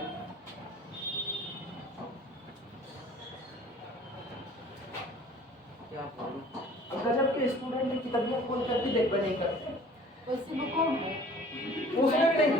गजब के स्टूडेंट की तबीयत खोल करके देखबे नहीं करते, वैसे वो कौन है? उसमें भी नहीं।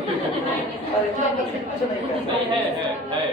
अरे क्या कुछ नहीं करते।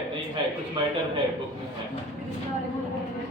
नहीं है, कुछ मैटर है बुक में है।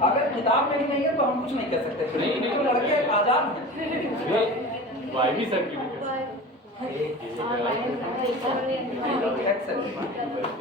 अगर किताब में ही नहीं है तो हम कुछ नहीं कर सकते। नहीं तो लड़के आजाद हैं। वाईवी सर्टिफिकेट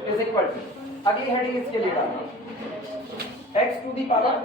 इज इक्वल टू, अगली हेडिंग इसके लिए डालना, x to the power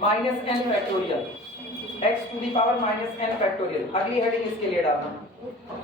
minus n factorial, x to the power minus n factorial. अगली हेडिंग इसके लिए डालना,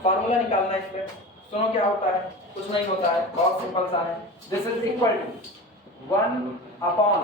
फार्मूला निकालना है इसमें। सुनो क्या होता है, कुछ नहीं होता है, बहुत सिंपल सा है। This is equal to 1 upon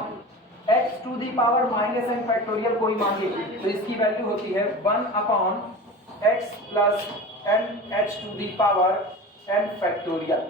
x to the power minus n factorial कोई मांगे तो इसकी वैल्यू होती है 1 upon x plus n h to the power n factorial.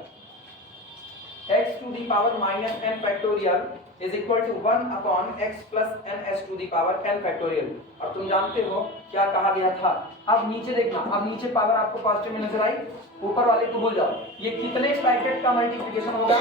x to the power minus n factorial is equal to 1 upon x plus n h to the power n factorial. और तुम जानते हो क्या कहा गया था? अब नीचे देखना, अब नीचे पावर आपको पॉजिटिव में नजर आई, ऊपर वाले को भूल जाओ। ये कितने पैकेट का मल्टीप्लिकेशन होगा?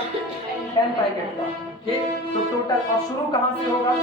n पैकेट का, ठीक। तो टोटल, और शुरू कहां से होगा?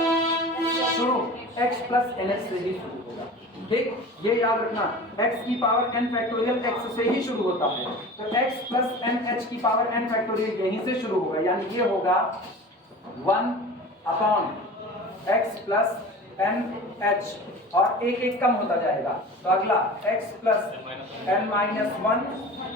शुरू x प्लस nh से ही शुरू होगा, ठीक। ये याद रखना, x की पावर n फैक्टोरियल x से ही शुरू होता है, तो x प्लस nh की पावर n फैक्टोरियल यहीं से शुरू होगा, यानी ये होगा 1 अपॉन x प्लस nh, और एक एक कम होता जाएगा। तो अगला x plus n minus 1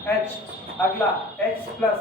h, अगला x plus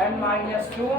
n minus 2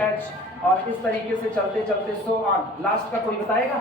h, और इस तरीके से चलते चलते सो ऑन। लास्ट का कोई बताएगा?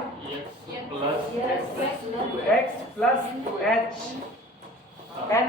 x plus h, n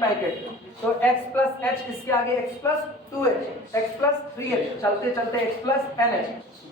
packet, तो x प्लस h, इसके आगे x plus 2h, x plus 3h, चलते चलते x प्लस nh।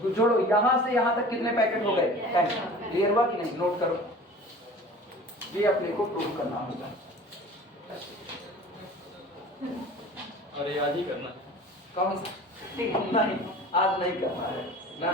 जोड़ो, यहां से यहां तक कितने पैकेट हो गए? 10। क्लियर हुआ कि नहीं? नोट करो, ये अपने को प्रूव करना होगा। और आज ही करना है। कौन सा? नहीं, आज नहीं करना है ना,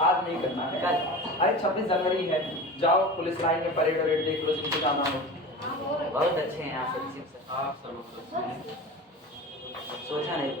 आज नहीं करना है, कल। अरे 26 जनवरी है, जाओ पुलिस लाइन में परेड वरेड देख लो, जिनको जाना हो। बहुत अच्छे हैं आप सब। आप सब सोचा नहीं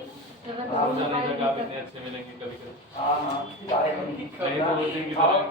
आप इतने अच्छे मिलेंगे कभी कभी।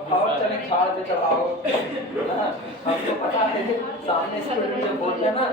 और चले खाड़ पे चलाओ, हमको पता है सामने स्टूडेंट जब बोलते हैं ना,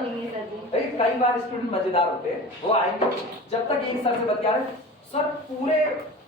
कई बार स्टूडेंट मजेदार होते हैं, वो आएंगे जब तक एक सर से बतिया रहे, सर पूरे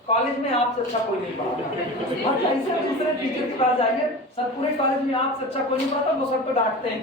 कॉलेज में आपसे अच्छा कोई नहीं पढ़ा, और ऐसे दूसरे टीचर के पास जाइए, सर पूरे कॉलेज में आपसे अच्छा कोई नहीं पढ़ा, तो वो सर पे डांटते हैं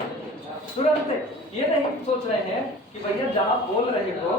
तुरंत। ये नहीं सोच रहे हैं कि भैया जहाँ बोल रहे हो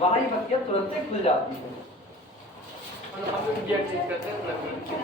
वहाँ ही बतिया तुरंत खुल जाती है।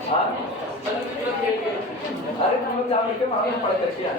हाँ? अरे तुम लोग जाओ, वहाँ में पढ़ करके आए।